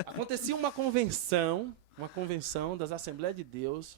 Acontecia uma convenção das Assembleias de Deus,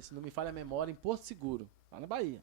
se não me falha a memória, em Porto Seguro, lá na Bahia.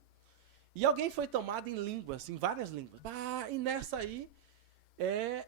E alguém foi tomado em línguas, em várias línguas. E nessa aí,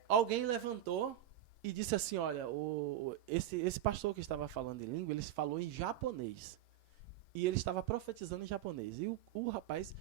alguém levantou e disse assim, olha, esse pastor que estava falando em língua, ele falou em japonês. E ele estava profetizando em japonês. E o rapaz,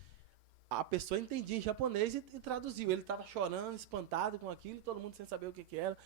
a pessoa entendia em japonês e traduziu. Ele estava chorando, espantado com aquilo, todo mundo sem saber o que era.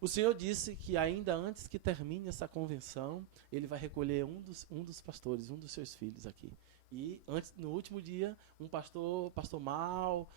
O Senhor disse que ainda antes que termine essa convenção, ele vai recolher um dos pastores, um dos seus filhos aqui. E no último dia, um pastor mal,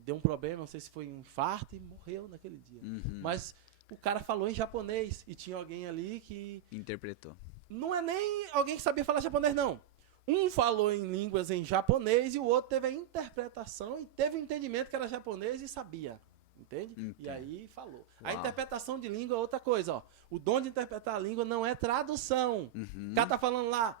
deu um problema, não sei se foi um infarto, e morreu naquele dia. Mas o cara falou em japonês e tinha alguém ali que interpretou. Não é nem alguém que sabia falar japonês, não. Um falou em línguas em japonês e o outro teve a interpretação e teve o entendimento que era japonês e sabia. Entende? E aí falou. A interpretação de língua é outra coisa. Ó. O dom de interpretar a língua não é tradução. O cara tá falando lá,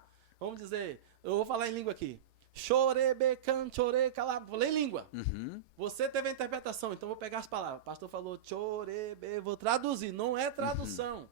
vamos dizer, eu vou falar em língua aqui. Chorebecan, chore, calab. Falei em língua. Você teve a interpretação, então vou pegar as palavras. O pastor falou chorebe, vou traduzir. Não é tradução.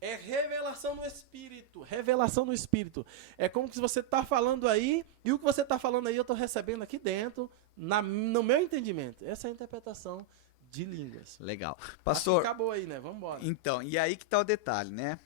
É revelação no Espírito. Revelação no Espírito. É como se você está falando aí, e o que você está falando aí eu estou recebendo aqui dentro No meu entendimento, essa é a interpretação de línguas. Legal. Acho que Pastor, acabou aí, né? Vamos embora. então, e aí que tá o detalhe, né?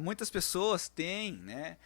Muitas pessoas têm, né,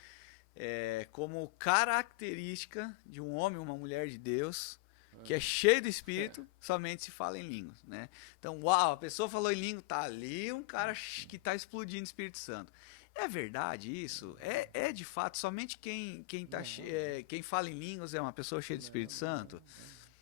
como característica de um homem ou uma mulher de Deus que é cheio do Espírito, somente se fala em línguas, né? Então, uau, a pessoa falou em língua, tá ali um cara que tá explodindo o Espírito Santo. É verdade isso? É de fato, somente quem fala em línguas é uma pessoa cheia do Espírito Santo?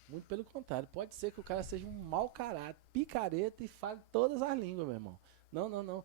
Muito pelo contrário. Pode ser que o cara seja um mau caráter, picareta e fale todas as línguas, meu irmão. Não.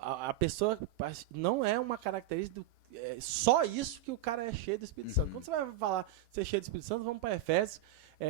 A pessoa não é uma característica só isso que o cara é cheio do Espírito Santo. Quando você vai falar ser cheio do Espírito Santo, vamos para Efésios,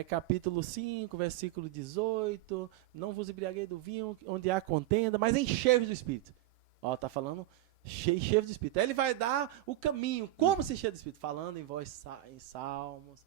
capítulo 5, versículo 18. Não vos embriaguei do vinho onde há contenda, mas enchei-vos do Espírito. Ó, tá falando cheio do Espírito. Aí ele vai dar o caminho, como se encher do Espírito, falando em voz, em salmos,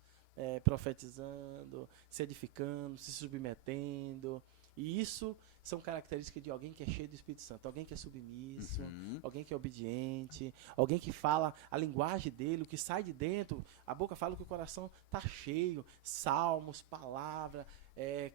profetizando, se edificando, se submetendo. E isso são características de alguém que é cheio do Espírito Santo. Alguém que é submisso, alguém que é obediente, alguém que fala a linguagem dele, o que sai de dentro. A boca fala que o coração está cheio. Salmos, palavra,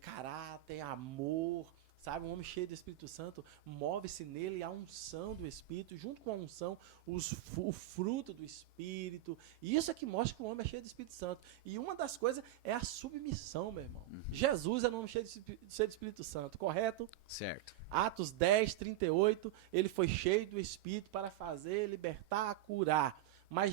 caráter, amor. Sabe, um homem cheio do Espírito Santo, move-se nele a unção do Espírito, junto com a unção, o fruto do Espírito. E isso é que mostra que o homem é cheio do Espírito Santo. E uma das coisas é a submissão, meu irmão. Jesus é um homem cheio do Espírito Santo, correto? Certo. Atos 10, 38, ele foi cheio do Espírito para fazer, libertar, curar. Mas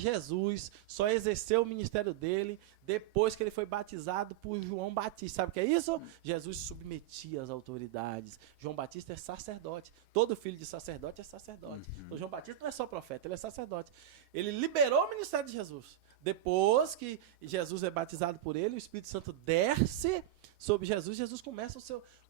Jesus só exerceu o ministério dele depois que ele foi batizado por João Batista. Sabe o que é isso? Jesus submetia as autoridades. João Batista é sacerdote. Todo filho de sacerdote é sacerdote. Então João Batista não é só profeta, ele é sacerdote. Ele liberou o ministério de Jesus. Depois que Jesus é batizado por ele, o Espírito Santo desce sobre Jesus. Jesus começa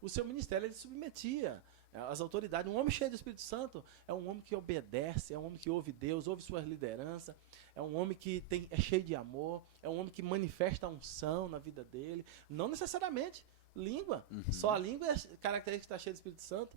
o seu ministério, ele submetia as autoridades. Um homem cheio do Espírito Santo é um homem que obedece, é um homem que ouve Deus, ouve suas lideranças, é um homem que é cheio de amor, é um homem que manifesta a unção na vida dele. Não necessariamente língua, só a língua é característica que está cheia do Espírito Santo.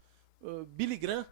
Billy Graham,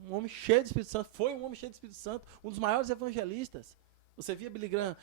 um homem cheio do Espírito Santo, foi um homem cheio do Espírito Santo, um dos maiores evangelistas. Você via Billy Graham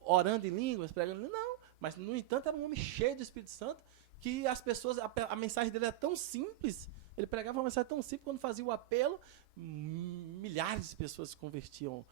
orando em línguas, pregando? Não, mas no entanto era um homem cheio do Espírito Santo, que as pessoas, a mensagem dele é tão simples. Ele pregava uma mensagem tão simples, quando fazia o apelo, milhares de pessoas se convertiam.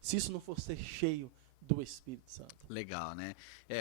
Se isso não fosse ser cheio do Espírito Santo? Legal, né?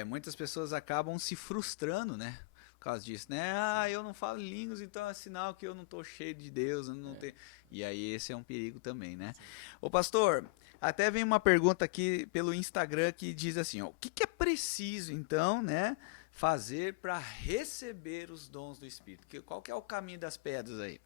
Muitas pessoas acabam se frustrando, né? Por causa disso, né? Eu não falo línguas, então é sinal que eu não estou cheio de Deus. Eu não tenho... E aí esse é um perigo também, né? Ô pastor, até vem uma pergunta aqui pelo Instagram que diz assim, ó, o que é preciso então, né? Fazer para receber os dons do Espírito? Qual que é o caminho das pedras aí?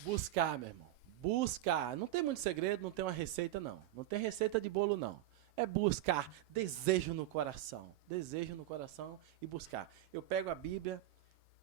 Buscar, meu irmão. Buscar. Não tem muito segredo, não tem uma receita, não. Não tem receita de bolo, não. É buscar. Desejo no coração. Desejo no coração e buscar. Eu pego a Bíblia,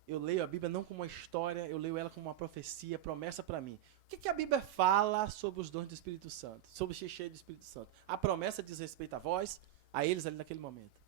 eu leio a Bíblia não como uma história, eu leio ela como uma profecia, promessa para mim. O que a Bíblia fala sobre os dons do Espírito Santo? Sobre o cheio do Espírito Santo? A promessa diz respeito a vós, a eles ali naquele momento.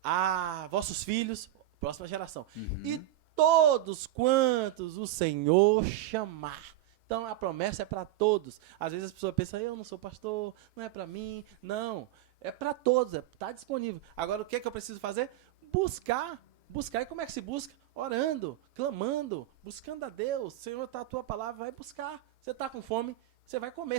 A vossos filhos, próxima geração. E todos quantos o Senhor chamar. Então a promessa é para todos. Às vezes as pessoas pensam, eu não sou pastor, não é para mim. Não, é para todos, está disponível. Agora o que eu preciso fazer? Buscar. Buscar. E como é que se busca? Orando, clamando, buscando a Deus. Senhor, está a tua palavra, vai buscar. Você está com fome? Você vai comer,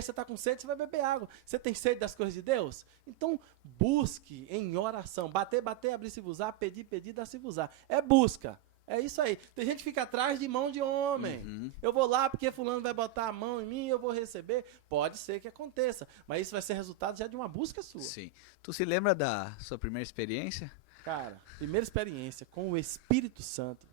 você está com sede, você vai beber água. Você tem sede das coisas de Deus? Então, busque em oração. Bater, abrir-se-vos-á, pedir, dar-se-vos-á. É busca. É isso aí. Tem gente que fica atrás de mão de homem. Eu vou lá porque fulano vai botar a mão em mim e eu vou receber. Pode ser que aconteça, mas isso vai ser resultado já de uma busca sua. Sim. Tu se lembra da sua primeira experiência? Cara, primeira experiência com o Espírito Santo,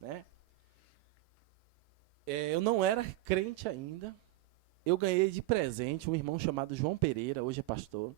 né? Eu não era crente ainda. Eu ganhei de presente um irmão chamado João Pereira, hoje é pastor.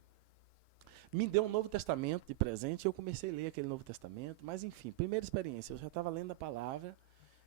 Me deu um Novo Testamento de presente e eu comecei a ler aquele Novo Testamento. Mas, enfim, primeira experiência. Eu já estava lendo a palavra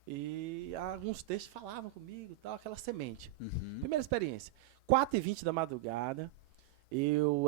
e alguns textos falavam comigo, tal, aquela semente. Primeira experiência. 4h20 da madrugada, eu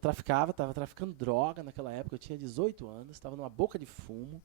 traficava, estava traficando droga naquela época. Eu tinha 18 anos, estava numa boca de fumo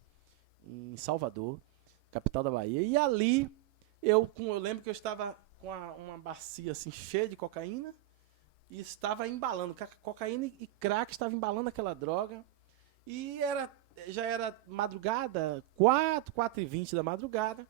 em Salvador, capital da Bahia. E ali, eu lembro que eu estava com uma bacia assim, cheia de cocaína e estava embalando. Cocaína e crack estava embalando aquela droga. E já era madrugada, 4h20 da madrugada,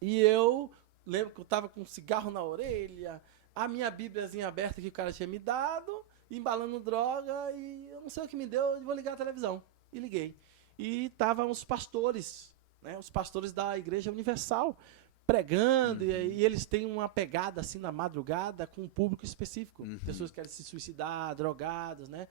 e eu lembro que eu estava com um cigarro na orelha, a minha bíbliazinha aberta que o cara tinha me dado, embalando droga, e eu não sei o que me deu, eu vou ligar a televisão. E liguei. E estavam os pastores, né, os pastores da Igreja Universal, pregando, e eles têm uma pegada assim na madrugada com um público específico. Pessoas que querem se suicidar, drogadas, né?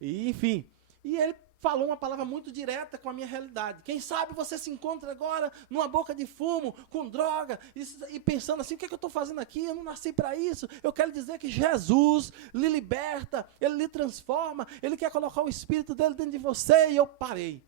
E, enfim. E ele falou uma palavra muito direta com a minha realidade. Quem sabe você se encontra agora numa boca de fumo, com droga, e pensando assim, o que é que eu estou fazendo aqui? Eu não nasci para isso. Eu quero dizer que Jesus lhe liberta, Ele lhe transforma, Ele quer colocar o Espírito dele dentro de você. E eu parei.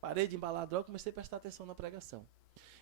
Parei de embalar a droga e comecei a prestar atenção na pregação.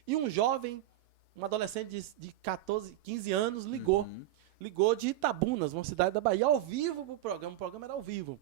E um jovem, um adolescente de 14, 15 anos, ligou. Ligou de Itabunas, uma cidade da Bahia, ao vivo para o programa era ao vivo.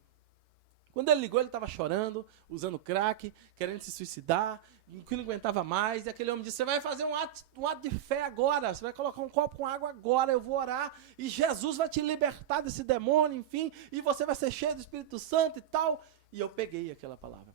Quando ele ligou, ele estava chorando, usando crack, querendo se suicidar, que não aguentava mais, e aquele homem disse, você vai fazer um ato de fé agora, você vai colocar um copo com água agora, eu vou orar, e Jesus vai te libertar desse demônio, enfim, e você vai ser cheio do Espírito Santo e tal. E eu peguei aquela palavra,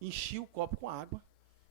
enchi o copo com água,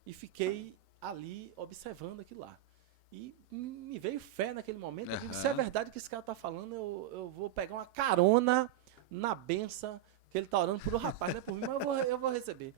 e fiquei ali observando aquilo lá. E me veio fé naquele momento. Eu digo, se é verdade que esse cara está falando, eu vou pegar uma carona na benção que ele está orando por um rapaz, não é por mim, mas eu vou receber.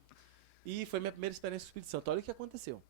E foi minha primeira experiência com o Espírito Santo. Olha o que aconteceu.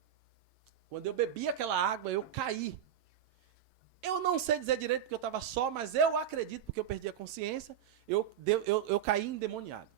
Quando eu bebi aquela água, eu caí. Eu não sei dizer direito porque eu estava só, mas eu acredito, porque eu perdi a consciência, eu caí endemoniado.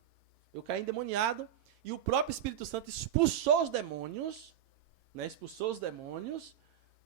Eu caí endemoniado e o próprio Espírito Santo expulsou os demônios, né,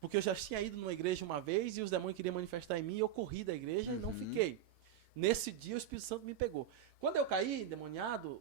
porque eu já tinha ido numa igreja uma vez e os demônios queriam manifestar em mim e eu corri da igreja e não fiquei. Nesse dia o Espírito Santo me pegou. Quando eu caí endemoniado,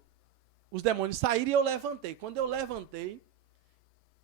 os demônios saíram e eu levantei. Quando eu levantei,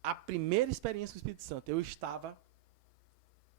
a primeira experiência com o Espírito Santo, eu estava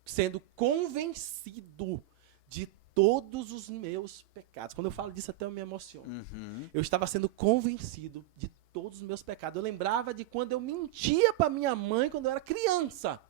sendo convencido de todos os meus pecados. Quando eu falo disso até eu me emociono. Eu estava sendo convencido de todos os meus pecados. Eu lembrava de quando eu mentia para minha mãe quando eu era criança.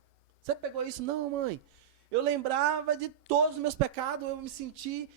Você pegou isso? Não, mãe. Eu lembrava de todos os meus pecados, eu me senti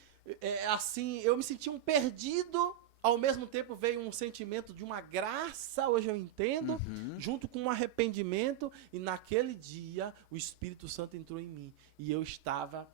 eu me senti um perdido, ao mesmo tempo veio um sentimento de uma graça, hoje eu entendo, junto com um arrependimento, e naquele dia o Espírito Santo entrou em mim, e eu estava,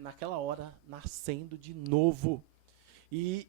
naquela hora, nascendo de novo. E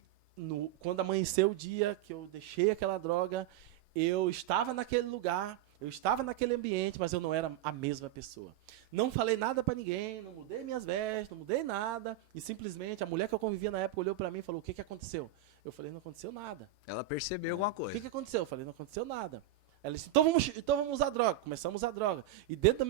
quando amanheceu o dia que eu deixei aquela droga, eu estava naquele lugar, eu estava naquele ambiente, mas eu não era a mesma pessoa. Não falei nada para ninguém, não mudei minhas vestes, não mudei nada. E simplesmente, a mulher que eu convivia na época olhou para mim e falou, o que aconteceu? Eu falei, não aconteceu nada. Ela percebeu alguma coisa. O que aconteceu? Eu falei, não aconteceu nada. Ela disse, então vamos usar droga. Começamos a usar droga. E dentro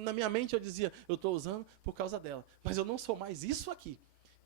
na minha mente eu dizia, eu estou usando por causa dela. Mas eu não sou mais isso aqui.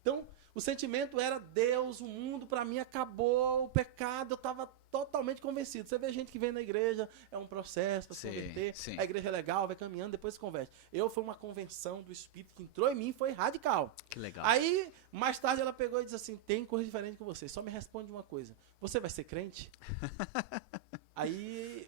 Então, o sentimento era Deus, o mundo para mim acabou, o pecado, eu estava totalmente convencido. Você vê gente que vem na igreja, é um processo para se converter, a igreja é legal, vai caminhando, depois se converte. Foi uma convenção do Espírito que entrou em mim, foi radical. Que legal. Aí, mais tarde ela pegou e disse assim, tem coisa diferente com você, só me responde uma coisa, você vai ser crente? Aí,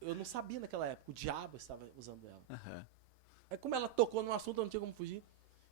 eu não sabia naquela época, o diabo estava usando ela. Aí como ela tocou no assunto, eu não tinha como fugir,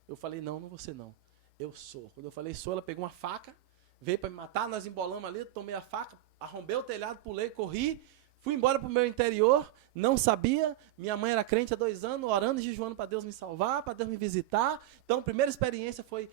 eu falei, não vou ser não. Eu sou. Quando eu falei sou, ela pegou uma faca, veio para me matar, nós embolamos ali, tomei a faca, arrombei o telhado, pulei, corri, fui embora pro meu interior, não sabia, minha mãe era crente há 2 anos, orando e jejuando para Deus me salvar, para Deus me visitar. Então, a primeira experiência foi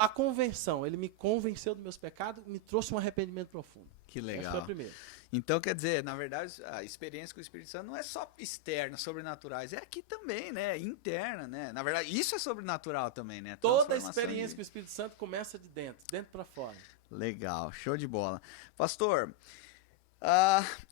a convenção. Ele me convenceu dos meus pecados, me trouxe um arrependimento profundo. Que legal. Essa foi a primeira. Então, quer dizer, na verdade, a experiência com o Espírito Santo não é só externa, sobrenaturais, é aqui também, né? Interna, né? Na verdade, isso é sobrenatural também, né? Toda a experiência com o Espírito Santo começa de dentro para fora. Legal, show de bola. Pastor,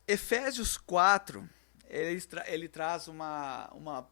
Efésios 4, ele traz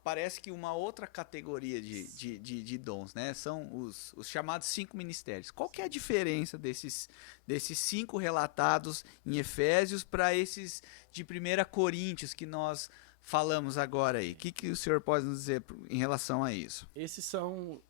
parece que uma outra categoria de dons, né? São os chamados 5 ministérios. Qual que é a diferença desses 5 relatados em Efésios para esses de 1 Coríntios que nós falamos agora aí? O que o senhor pode nos dizer em relação a isso? Esses são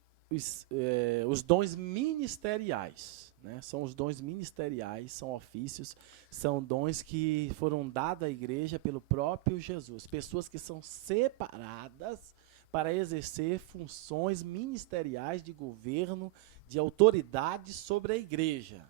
os dons ministeriais. Né? São os dons ministeriais, são ofícios, são dons que foram dados à igreja pelo próprio Jesus. Pessoas que são separadas para exercer funções ministeriais de governo, de autoridade sobre a igreja.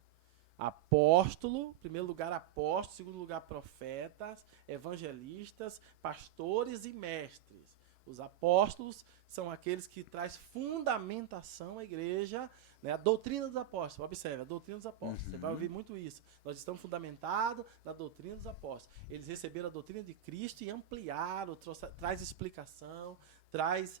Apóstolo, em primeiro lugar apóstolo, em segundo lugar profetas, evangelistas, pastores e mestres. Os apóstolos são aqueles que trazem fundamentação à igreja, né? A doutrina dos apóstolos. Observe, a doutrina dos apóstolos. Você vai ouvir muito isso. Nós estamos fundamentados na doutrina dos apóstolos. Eles receberam a doutrina de Cristo e ampliaram, traz explicação, traz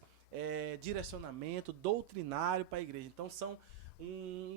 direcionamento doutrinário para a igreja. Então,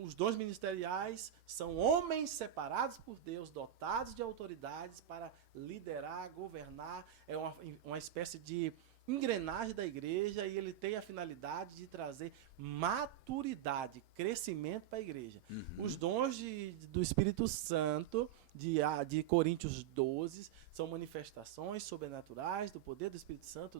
os dons ministeriais são homens separados por Deus, dotados de autoridades para liderar, governar. É uma espécie de engrenagem da igreja, e ele tem a finalidade de trazer maturidade, crescimento para a igreja. Os dons do Espírito Santo, de Coríntios 12, são manifestações sobrenaturais do poder do Espírito Santo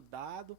dado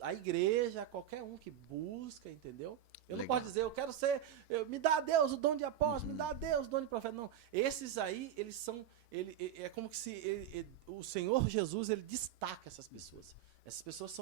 à igreja, a qualquer um que busca, entendeu? Eu não posso dizer, eu quero ser, me dá a Deus o dom de apóstolo, me dá a Deus o dom de profeta. Não, esses aí, eles são, é como que se o Senhor Jesus, ele destaca essas pessoas. Essas pessoas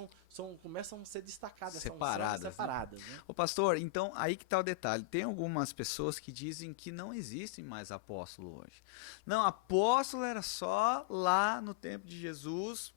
começam a ser destacadas, separadas. Né? Ô pastor, então aí que tá o detalhe. Tem algumas pessoas que dizem que não existem mais apóstolo hoje. Não, apóstolo era só lá no tempo de Jesus,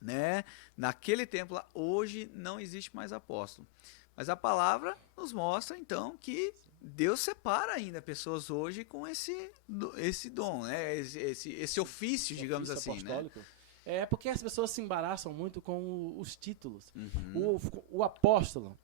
né? Naquele tempo lá, hoje não existe mais apóstolo. Mas a palavra nos mostra então que Deus separa ainda pessoas hoje com esse dom, né? Esse ofício, digamos assim, apostólico. Né? É porque as pessoas se embaraçam muito com os títulos. O apóstolo,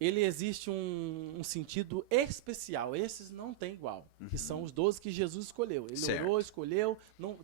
ele existe um sentido especial. Esses não tem igual. Que são os 12 que Jesus escolheu. Ele orou, escolheu.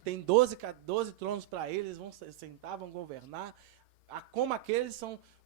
Tem 12 tronos para eles. Eles vão sentar, vão governar. Como aqueles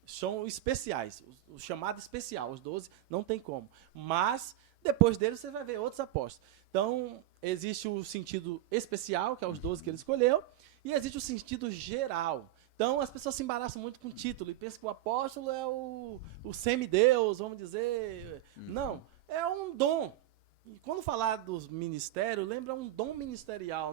são especiais. O chamado especial. Os 12 não tem como. Mas depois deles você vai ver outros apóstolos. Então, existe o sentido especial, que é os 12 que ele escolheu. E existe o sentido geral. Então, as pessoas se embaraçam muito com o título e pensam que o apóstolo é o semideus, vamos dizer. Não, é um dom. E quando falar dos ministérios, lembra um dom ministerial,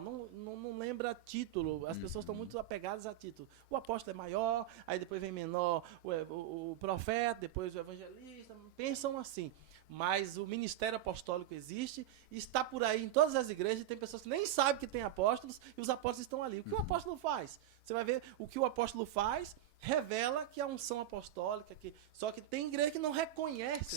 não lembra título. As pessoas estão muito apegadas a título. O apóstolo é maior, aí depois vem menor o profeta, depois o evangelista. Pensam assim. Mas o ministério apostólico existe e está por aí em todas as igrejas, e tem pessoas que nem sabem que tem apóstolos e os apóstolos estão ali. O que o apóstolo faz? Você vai ver o que o apóstolo faz, revela que a unção apostólica, só que tem igreja que não reconhece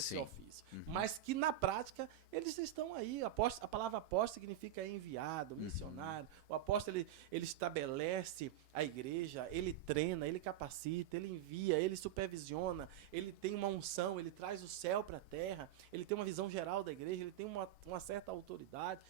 esse ofício, mas que na prática eles estão aí. A palavra apóstolo significa enviado, missionário. O apóstolo ele estabelece a igreja, ele treina, ele capacita, ele envia, ele supervisiona, ele tem uma unção, ele traz o céu para a terra, ele tem uma visão geral da igreja, ele tem uma certa autoridade.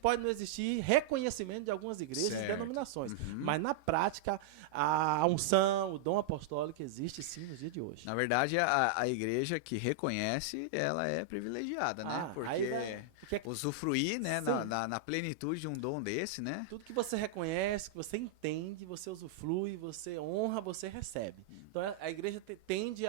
Pode não existir reconhecimento de algumas igrejas e denominações, mas na prática a unção, o dom apostólico existe sim nos dias de hoje. Na verdade, a igreja que reconhece, ela é privilegiada, né? Porque usufruir, né, na plenitude de um dom desse, né? Tudo que você reconhece, que você entende, você usufrui, você honra, você recebe. Então a igreja tende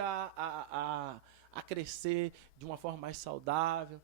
a crescer de uma forma mais saudável.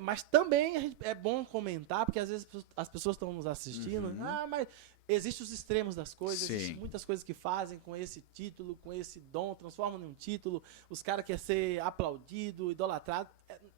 Mas também é bom comentar, porque às vezes as pessoas estão nos assistindo, mas existem os extremos das coisas, existem muitas coisas que fazem com esse título, com esse dom, transformam em um título, os caras querem ser aplaudido, idolatrado,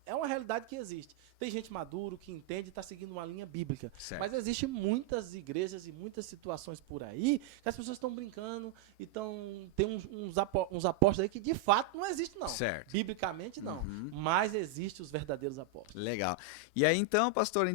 é uma realidade que existe. Tem gente maduro que entende e está seguindo uma linha bíblica, mas existem muitas igrejas e muitas situações por aí que as pessoas estão brincando e tem uns apóstolos aí que de fato não existem não, biblicamente não, mas existem os verdadeiros apóstolos. Legal. E aí então, pastor,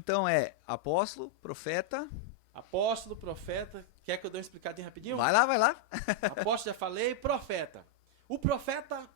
apóstolo, profeta... Apóstolo, profeta, quer que eu dê uma explicadinha rapidinho? Vai lá. Apóstolo, já falei, profeta. O profeta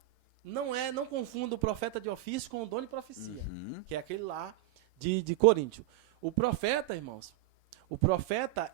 não confunda o profeta de ofício com o dom de profecia, que é aquele lá de Coríntios. O profeta, irmãos,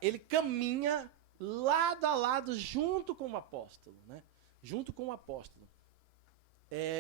ele caminha lado a lado junto com o apóstolo, né? Junto com o apóstolo.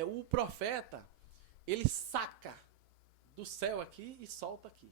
O profeta, ele saca do céu aqui e solta aqui.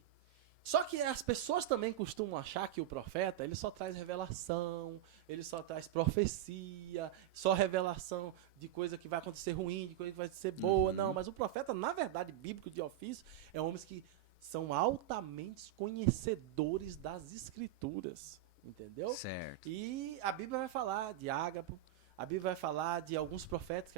Só que as pessoas também costumam achar que o profeta, ele só traz revelação, ele só traz profecia, só revelação de coisa que vai acontecer ruim, de coisa que vai ser boa. Não, mas o profeta, na verdade, bíblico de ofício, é homens que são altamente conhecedores das escrituras, entendeu? Certo. E a Bíblia vai falar de Ágapo, A Bíblia vai falar de alguns profetas que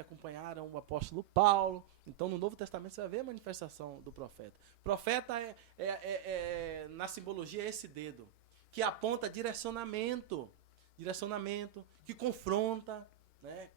acompanharam o apóstolo Paulo. Então, no Novo Testamento, você vai ver a manifestação do profeta. Profeta na simbologia, é esse dedo, que aponta direcionamento, que confronta, né,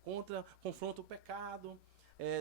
confronta o pecado,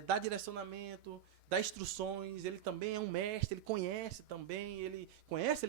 dá direcionamento, dá instruções. Ele também é um mestre, ele conhece também, ele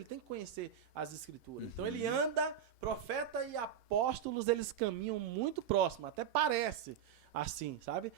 tem que conhecer as Escrituras. Então, ele anda, profeta e apóstolos, eles caminham muito próximo, até parece assim, sabe?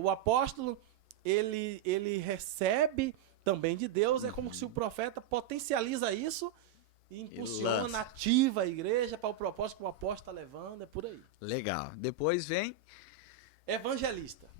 O apóstolo, ele recebe também de Deus, é como se o profeta potencializa isso e impulsiona, ativa a igreja para o propósito que o apóstolo está levando, é por aí. Legal. Depois vem... Evangelista.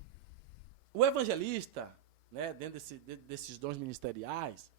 O evangelista, né, dentro desses dons ministeriais,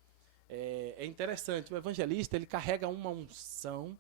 é interessante. O evangelista, ele carrega uma unção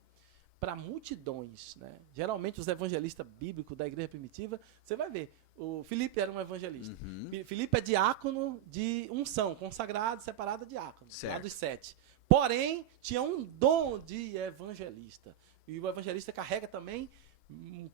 para multidões, né? Geralmente os evangelistas bíblicos da igreja primitiva, você vai ver, o Filipe era um evangelista. Filipe é diácono de unção, consagrado, separado diácono, lá dos 7. Porém, tinha um dom de evangelista. E o evangelista carrega também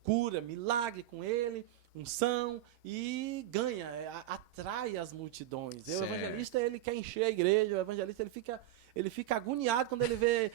cura, milagre com ele, unção, e ganha, atrai as multidões. O evangelista, ele quer encher a igreja, o evangelista, ele fica agoniado quando ele vê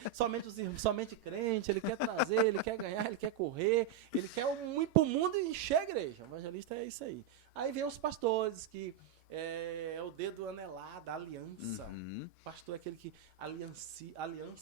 somente crente, ele quer trazer, ele quer ganhar, ele quer correr, ele quer ir para o mundo e encher a igreja. O evangelista é isso aí. Aí vem os pastores, que é o dedo anelado, a aliança. O pastor é aquele que aliança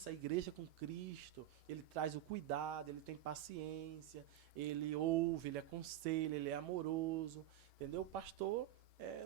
a igreja com Cristo. Ele traz o cuidado, ele tem paciência, ele ouve, ele aconselha, ele é amoroso. Entendeu? O pastor,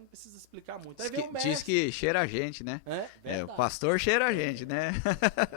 não precisa explicar muito. Aí vem o mestre. Diz que cheira a gente, né? O pastor cheira a gente, né?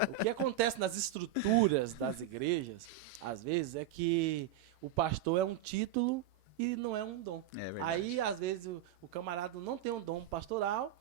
O que acontece nas estruturas das igrejas, às vezes, é que o pastor é um título e não é um dom. Aí, às vezes, o camarada não tem um dom pastoral,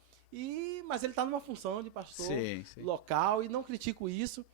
mas ele está numa função de pastor local, e não critico isso,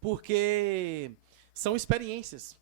porque são experiências.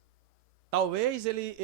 Talvez ele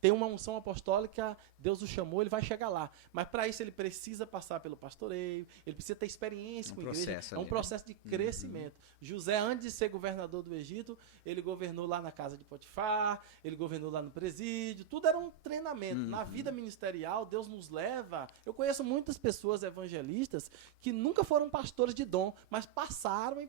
tenha uma unção apostólica, Deus o chamou, ele vai chegar lá. Mas para isso ele precisa passar pelo pastoreio, ele precisa ter experiência com a igreja. É um processo de crescimento. José, antes de ser governador do Egito, ele governou lá na casa de Potifar, ele governou lá no presídio, tudo era um treinamento. Na vida ministerial, Deus nos leva. Eu conheço muitas pessoas evangelistas que nunca foram pastores de dom, mas passaram e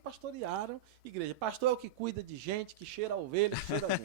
pastorearam igreja. Pastor é o que cuida de gente, que cheira a ovelha, que cheira a gente.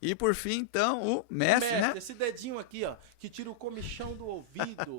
E por fim, então, o mestre, né? Esse dedinho aqui, ó, que tira o comichão do ouvido,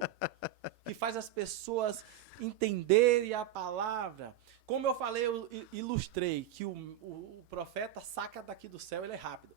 que faz as pessoas entenderem a palavra. Como eu falei, eu ilustrei que o profeta saca daqui do céu, ele é rápido.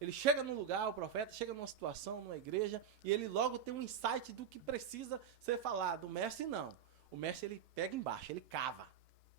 Ele chega num lugar, o profeta chega numa situação, numa igreja, e ele logo tem um insight do que precisa ser falado. O mestre não. O mestre, ele pega embaixo, ele cava.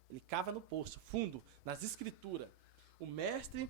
Ele cava no poço, fundo, nas escrituras. O mestre,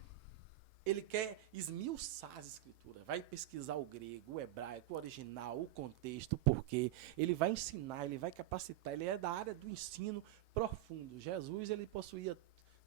ele quer esmiuçar as escrituras, vai pesquisar o grego, o hebraico, o original, o contexto, o porquê. Ele vai ensinar, ele vai capacitar, ele é da área do ensino profundo. Jesus, ele possuía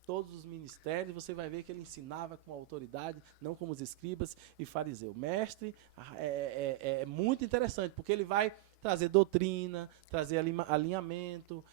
todos os ministérios, você vai ver que ele ensinava com autoridade, não como os escribas e fariseus. Mestre é muito interessante, porque ele vai trazer doutrina, trazer alinhamento,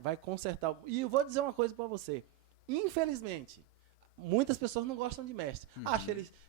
vai consertar. E eu vou dizer uma coisa para você, infelizmente, muitas pessoas não gostam de mestre.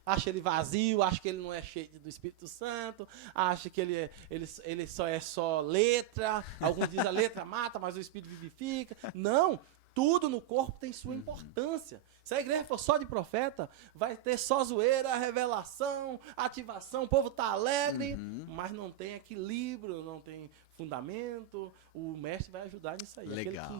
Acha ele vazio, acha que ele não é cheio do Espírito Santo, acha que ele só é só letra. Alguns dizem a letra mata, mas o Espírito vivifica. Não, tudo no corpo tem sua importância. Se a igreja for só de profeta, vai ter só zoeira, revelação, ativação, o povo está alegre, mas não tem equilíbrio, não tem fundamento. O mestre vai ajudar nisso aí. Legal. Aquele que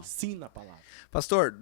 ensina a palavra. Pastor,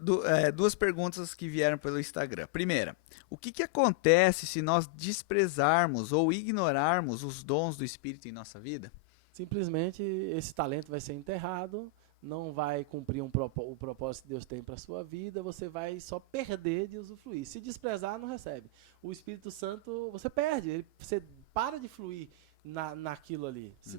duas perguntas que vieram pelo Instagram. Primeira, o que acontece se nós desprezarmos ou ignorarmos os dons do Espírito em nossa vida? Simplesmente esse talento vai ser enterrado, não vai cumprir o propósito que Deus tem para a sua vida, você vai só perder de usufruir. Se desprezar, não recebe. O Espírito Santo, você perde, você para de fluir naquilo ali. Se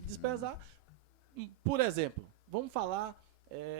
desprezar, por exemplo, vamos falar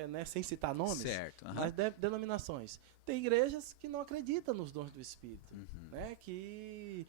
né, sem citar nomes, Certo. Aham. mas denominações. Tem igrejas que não acreditam nos dons do Espírito, né, que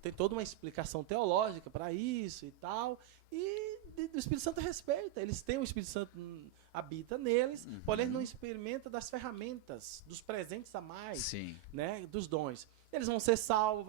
tem toda uma explicação teológica para isso e tal, e o Espírito Santo respeita. Eles têm o Espírito Santo habita neles, porém eles não experimentam das ferramentas, dos presentes a mais, Sim. né, dos dons. Eles vão ser salvos,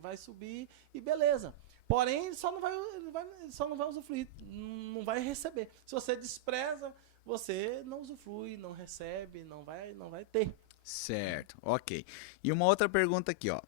vai subir e beleza. Porém, ele só não vai usufruir, não vai receber. Se você despreza, você não usufrui, não recebe, não vai ter. Certo, ok. E uma outra pergunta aqui, ó.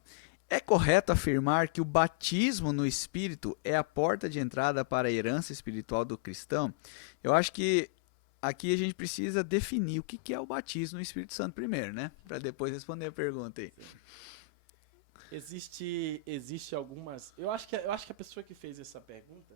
É correto afirmar que o batismo no Espírito é a porta de entrada para a herança espiritual do cristão? Eu acho que aqui a gente precisa definir o que é o batismo no Espírito Santo primeiro, né? Para depois responder a pergunta aí. Existe algumas... Eu acho que a pessoa que fez essa pergunta,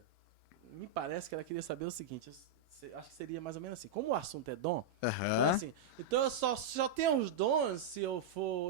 me parece que ela queria saber o seguinte, acho que seria mais ou menos assim, como o assunto é dom, Aham. assim, então eu só tenho os dons se eu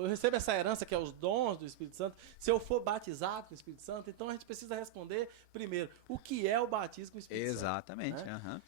recebo essa herança que é os dons do Espírito Santo, se eu for batizado com o Espírito Santo. Então a gente precisa responder primeiro, o que é o batismo com o Espírito Exatamente. Santo? Aham.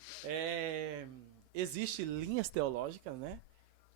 Existem linhas teológicas, né?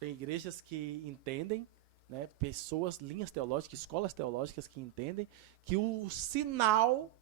Tem igrejas que entendem, né? Linhas teológicas, escolas teológicas que entendem que o sinal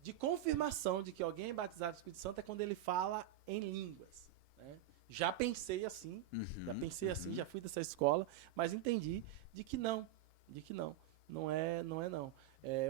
de confirmação de que alguém é batizado com o Espírito Santo é quando ele fala em línguas, né? Já pensei assim, já fui dessa escola, mas entendi de que não, não é.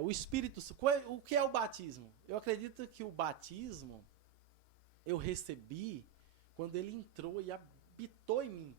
O Espírito, o que é o batismo? Eu acredito que o batismo eu recebi quando ele entrou e habitou em mim.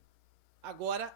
Agora,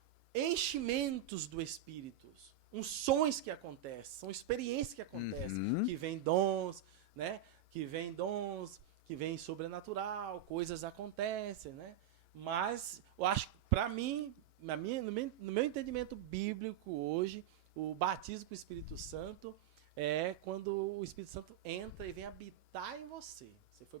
enchimentos do Espírito, unções que acontecem, são experiências que acontecem, que vem dons, né? Que vem sobrenatural, coisas acontecem, né? Mas eu acho que, para mim, no meu entendimento bíblico hoje, o batismo com o Espírito Santo é quando o Espírito Santo entra e vem habitar em você. Você foi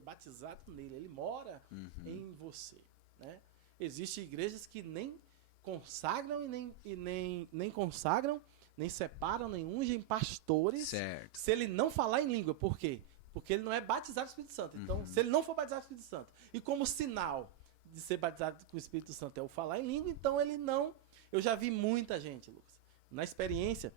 batizado nele, ele mora em você, né? Existem igrejas que nem consagram nem consagram, nem separam, nem ungem pastores, Certo. se ele não falar em língua. Por quê? Porque ele não é batizado com o Espírito Santo. Então, se ele não for batizado com o Espírito Santo, e como sinal de ser batizado com o Espírito Santo é o falar em língua, então ele não... Eu já vi muita gente, Lucas. Na experiência,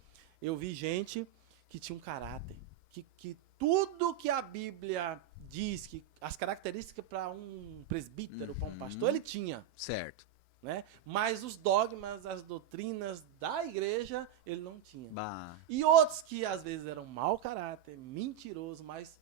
eu vi gente que tinha um caráter, que tudo que a Bíblia diz, que as características para um presbítero, para um pastor, ele tinha. Certo. Né? Mas os dogmas, as doutrinas da igreja, ele não tinha. Bah. E outros que às vezes eram mau caráter, mentiroso, mas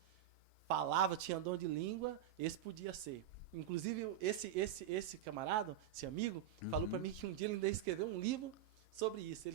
falava, tinha dom de língua, esse podia ser. Inclusive, esse camarada, esse amigo, falou para mim que um dia ele ainda escreveu um livro sobre isso.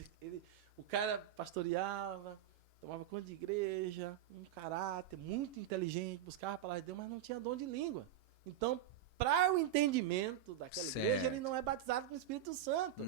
O cara pastoreava, tomava conta de igreja, um caráter muito inteligente, buscava a palavra de Deus, mas não tinha dom de língua. Então, para o entendimento daquela igreja, ele não é batizado com o Espírito Santo.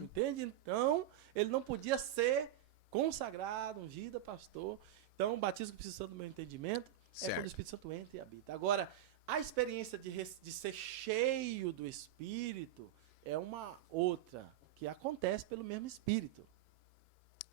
Entende? Então, ele não podia ser consagrado, ungido, pastor. Então, o batismo com o Espírito Santo, no meu entendimento, é quando o Espírito Santo entra e habita. Agora, a experiência de ser cheio do Espírito é uma outra, que acontece pelo mesmo Espírito.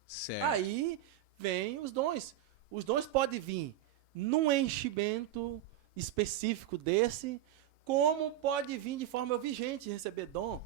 Certo. Aí vem os dons. Os dons podem vir num enchimento específico desse, como pode vir de forma vigente receber dom.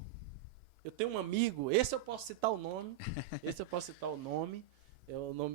Eu tenho um amigo, esse eu posso citar o nome,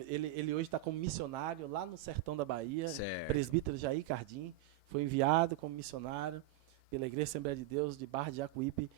ele hoje está como missionário lá no sertão da Bahia, certo. Presbítero Jair Cardim, foi enviado como missionário pela Igreja Assembleia de Deus de Barra de Jacuípe,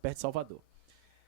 perto de Salvador.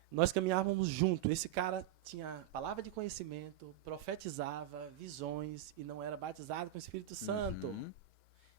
Nós caminhávamos junto. Esse cara tinha palavra de conhecimento, profetizava visões e não era batizado com o Espírito Santo.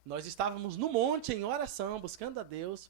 Nós estávamos no monte em oração, buscando a Deus,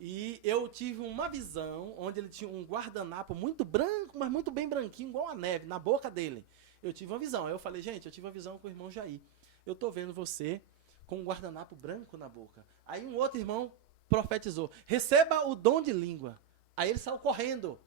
e eu tive uma visão onde ele tinha um guardanapo muito branco, mas muito bem branquinho, igual a neve, na boca dele. Eu tive uma visão. Aí eu falei, gente, eu tive uma visão com o irmão Jair. Eu estou vendo você com um guardanapo branco na boca. Aí um outro irmão profetizou, receba o dom de língua. Aí ele saiu correndo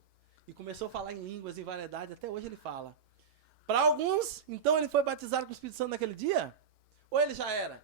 e começou a falar em línguas, em variedade, até hoje ele fala. Para alguns, então ele foi batizado com o Espírito Santo naquele dia? Ou ele já era?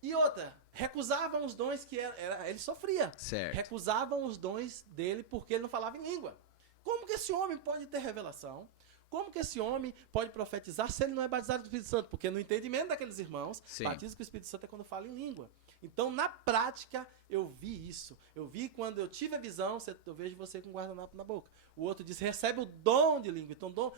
E outra, recusavam os dons que ele sofria. Certo. Recusavam os dons dele porque ele não falava em língua. Como que esse homem pode ter revelação? Como que esse homem pode profetizar se ele não é batizado com o Espírito Santo? Porque no entendimento daqueles irmãos, Sim. batismo com o Espírito Santo é quando fala em língua. Então, na prática, eu vi isso. Eu vi quando eu tive a visão, eu vejo você com um guardanapo na boca. O outro diz, recebe o dom de língua. Então,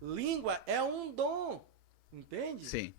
língua é um dom. Entende? Sim.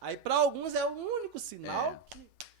Aí, para alguns, é o único sinal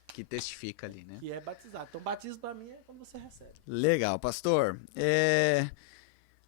que testifica ali, né? Que é batizado. Então, batismo para mim é quando você recebe. Legal, pastor.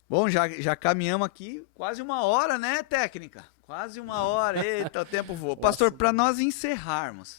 Bom, já caminhamos aqui quase 1 hora, né, técnica? Quase 1 hora. Eita, o tempo voa. Pastor, para nós encerrarmos,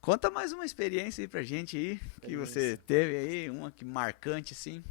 conta mais uma experiência aí pra gente aí, que você teve aí, uma que marcante, assim.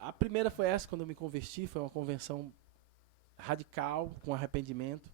A primeira foi essa, quando eu me converti, foi uma convenção radical, com arrependimento.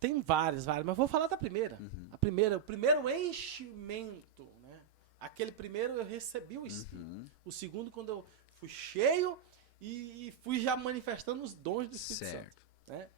Tem várias, mas vou falar da primeira. Uhum. O primeiro enchimento, né? Aquele primeiro eu recebi o Espírito. Uhum. O segundo, quando eu fui cheio e fui já manifestando os dons do Espírito Santo. Né?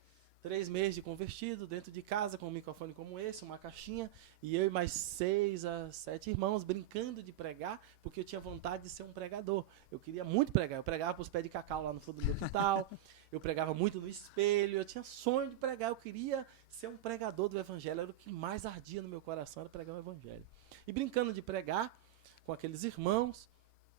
3 meses de convertido, dentro de casa, com um microfone como esse, uma caixinha, e eu e mais 6 a 7 irmãos brincando de pregar, porque eu tinha vontade de ser um pregador. Eu queria muito pregar. Eu pregava para os pés de cacau lá no fundo do meu quintal, eu pregava muito no espelho, eu tinha sonho de pregar, eu queria ser um pregador do evangelho, era o que mais ardia no meu coração, era pregar o evangelho. E brincando de pregar com aqueles irmãos,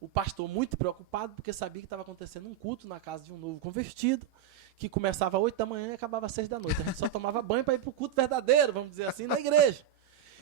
o pastor muito preocupado, porque sabia que estava acontecendo um culto na casa de um novo convertido, que começava às 8 da manhã e acabava às 6 da noite. A gente só tomava banho para ir para o culto verdadeiro, vamos dizer assim, na igreja.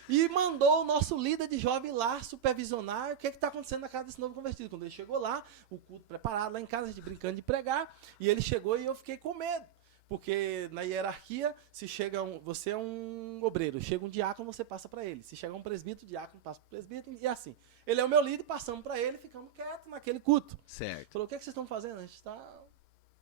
E mandou o nosso líder de jovem lá supervisionar o que está acontecendo na casa desse novo convertido. Quando ele chegou lá, o culto preparado lá em casa, a gente brincando de pregar, e ele chegou e eu fiquei com medo. Porque na hierarquia, se chega você é um obreiro, chega um diácono, você passa para ele. Se chega um presbítero, o diácono passa para o presbítero, e assim. Ele é o meu líder, passamos para ele, ficamos quietos naquele culto. Certo. Falou, o que vocês estão fazendo? A gente está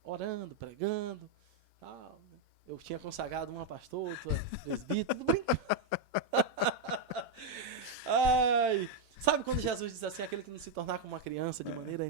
orando, pregando, tal. Eu tinha consagrado uma pastor, outra presbítero, tudo brincando. Ai, sabe quando Jesus diz assim, aquele que não se tornar como uma criança, de maneira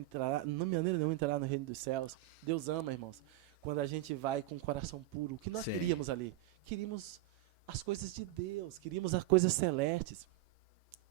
não entrará no reino dos céus. Deus ama, irmãos. Quando a gente vai com o coração puro, o que nós queríamos ali? Queríamos as coisas de Deus, queríamos as coisas celestes.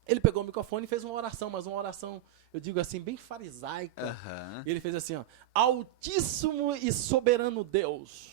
Ele pegou o microfone e fez uma oração, mas uma oração, eu digo assim, bem farisaica. Uhum. E ele fez assim, ó, Altíssimo e soberano Deus,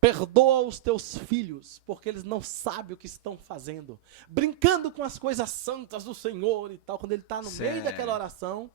perdoa os teus filhos, porque eles não sabem o que estão fazendo, brincando com as coisas santas do Senhor e tal. Quando ele está no meio daquela oração,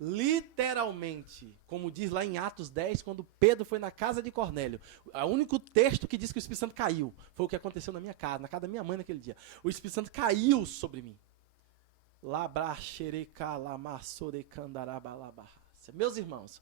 literalmente, como diz lá em Atos 10, quando Pedro foi na casa de Cornélio, o único texto que diz que o Espírito Santo caiu, foi o que aconteceu na minha casa, na casa da minha mãe naquele dia. O Espírito Santo caiu sobre mim. Meus irmãos,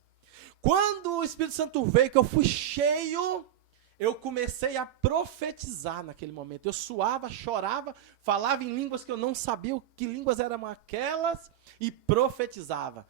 quando o Espírito Santo veio, que eu fui cheio, eu comecei a profetizar naquele momento. Eu suava, chorava, falava em línguas que eu não sabia que línguas eram aquelas e profetizava.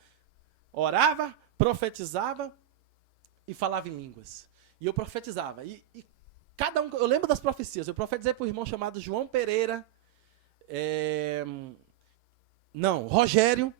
Orava, profetizava e falava em línguas. E eu profetizava. E cada um, eu lembro das profecias. Eu profetizei para o irmão chamado João Pereira, Rogério.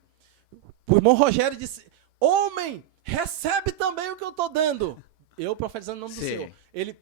O irmão Rogério disse, homem, recebe também o que eu estou dando. Eu profetizando o nome do Senhor. Ele,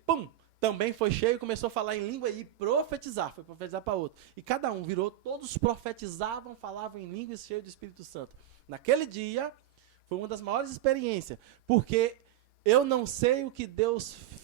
também foi cheio, começou a falar em língua e profetizar. Foi profetizar para outro. E cada um virou, todos profetizavam, falavam em língua e cheio do Espírito Santo. Naquele dia, foi uma das maiores experiências. Porque eu não sei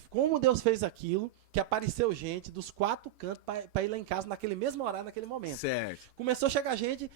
como Deus fez aquilo, que apareceu gente dos 4 cantos para ir lá em casa naquele mesmo horário, naquele momento. Certo. Começou a chegar gente.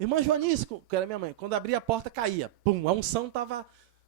Irmã Joanice, que era minha mãe, quando abria a porta, caía. A unção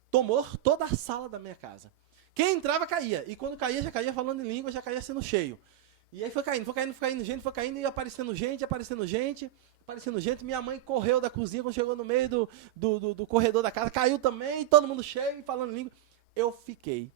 tomou toda a sala da minha casa. Quem entrava, caía. E quando caía, já caía falando em língua, já caía sendo cheio. E aí foi caindo, gente, foi caindo e aparecendo gente. Minha mãe correu da cozinha, quando chegou no meio do corredor da casa, caiu também, todo mundo cheio, falando em língua. Eu fiquei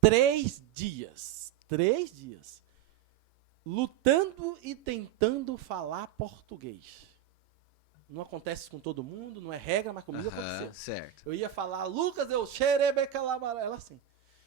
3 dias, lutando e tentando falar português. Não acontece com todo mundo, não é regra, mas comigo aconteceu. Certo. Eu ia falar, Lucas, ela assim.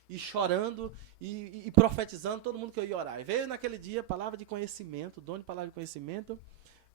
E chorando e profetizando todo mundo que eu ia orar. E veio naquele dia palavra de conhecimento, o dom de palavra de conhecimento,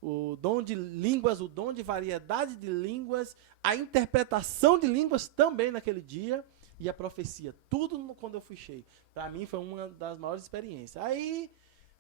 o dom de línguas, o dom de variedade de línguas, a interpretação de línguas também naquele dia e a profecia. Tudo quando eu fui cheio. Para mim foi uma das maiores experiências. Aí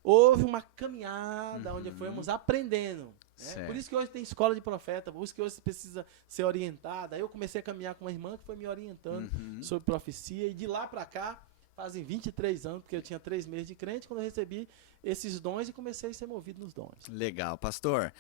houve uma caminhada onde fomos aprendendo. Né? Por isso que hoje tem escola de profeta, por isso que hoje precisa ser orientada. Aí eu comecei a caminhar com uma irmã que foi me orientando sobre profecia, e de lá para cá Fazem 23 anos, porque eu tinha 3 meses de crente, quando eu recebi esses dons e comecei a ser movido nos dons. Legal, pastor.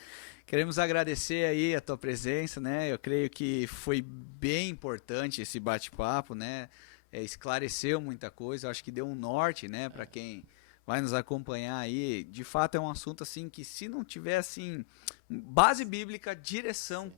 Queremos agradecer aí a tua presença, né? Eu creio que foi bem importante esse bate-papo, né? Esclareceu muita coisa, eu acho que deu um norte, né, para quem vai nos acompanhar aí. De fato é um assunto assim que se não tiver assim base bíblica, direção,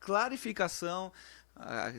clarificação,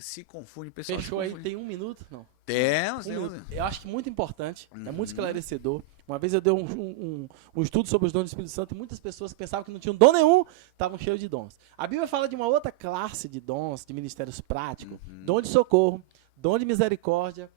se confunde, o pessoal. Fechou aí, tem 1 minuto? Não. Temos. Eu acho que muito importante, é muito esclarecedor. Uma vez eu dei um estudo sobre os dons do Espírito Santo e muitas pessoas que pensavam que não tinham dom nenhum, estavam cheios de dons. A Bíblia fala de uma outra classe de dons, de ministérios práticos, dom de socorro, dom de misericórdia,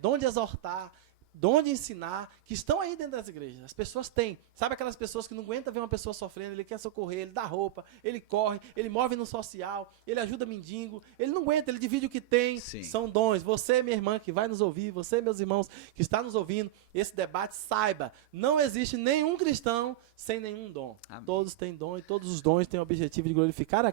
dom de exortar, dom de ensinar, que estão aí dentro das igrejas. As pessoas têm. Sabe aquelas pessoas que não aguentam ver uma pessoa sofrendo, ele quer socorrer, ele dá roupa, ele corre, ele move no social, ele ajuda mendigo, ele não aguenta, ele divide o que tem. Sim. São dons. Você, minha irmã, que vai nos ouvir, você, meus irmãos, que está nos ouvindo, esse debate, saiba, não existe nenhum cristão sem nenhum dom. Amém. Todos têm dom e todos os dons têm o objetivo de glorificar a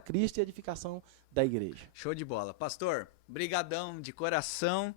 Cristo e a edificação da igreja. Show de bola. Pastor, brigadão de coração.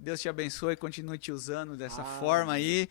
Deus te abençoe e continue te usando dessa forma aí.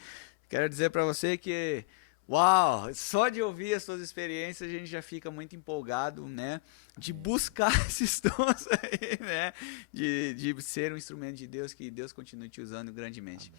Quero dizer para você que, uau, só de ouvir as suas experiências a gente já fica muito empolgado, né? De buscar esses dons aí, né? De ser um instrumento de Deus, que Deus continue te usando grandemente.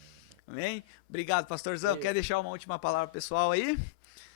Amém? Obrigado, pastorzão. Quer deixar uma última palavra pessoal aí?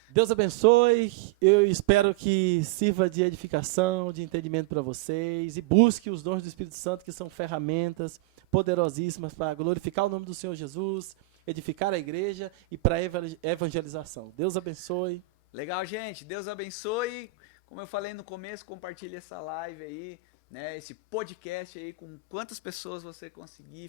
Deus abençoe, eu espero que sirva de edificação, de entendimento para vocês, e busque os dons do Espírito Santo, que são ferramentas poderosíssimas para glorificar o nome do Senhor Jesus, edificar a igreja e para evangelização. Deus abençoe. Legal, gente. Deus abençoe. Como eu falei no começo, compartilhe essa live aí, né, esse podcast aí com quantas pessoas você conseguir.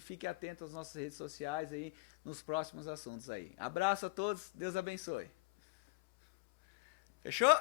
Fique atento às nossas redes sociais aí nos próximos assuntos aí. Abraço a todos. Deus abençoe. Fechou?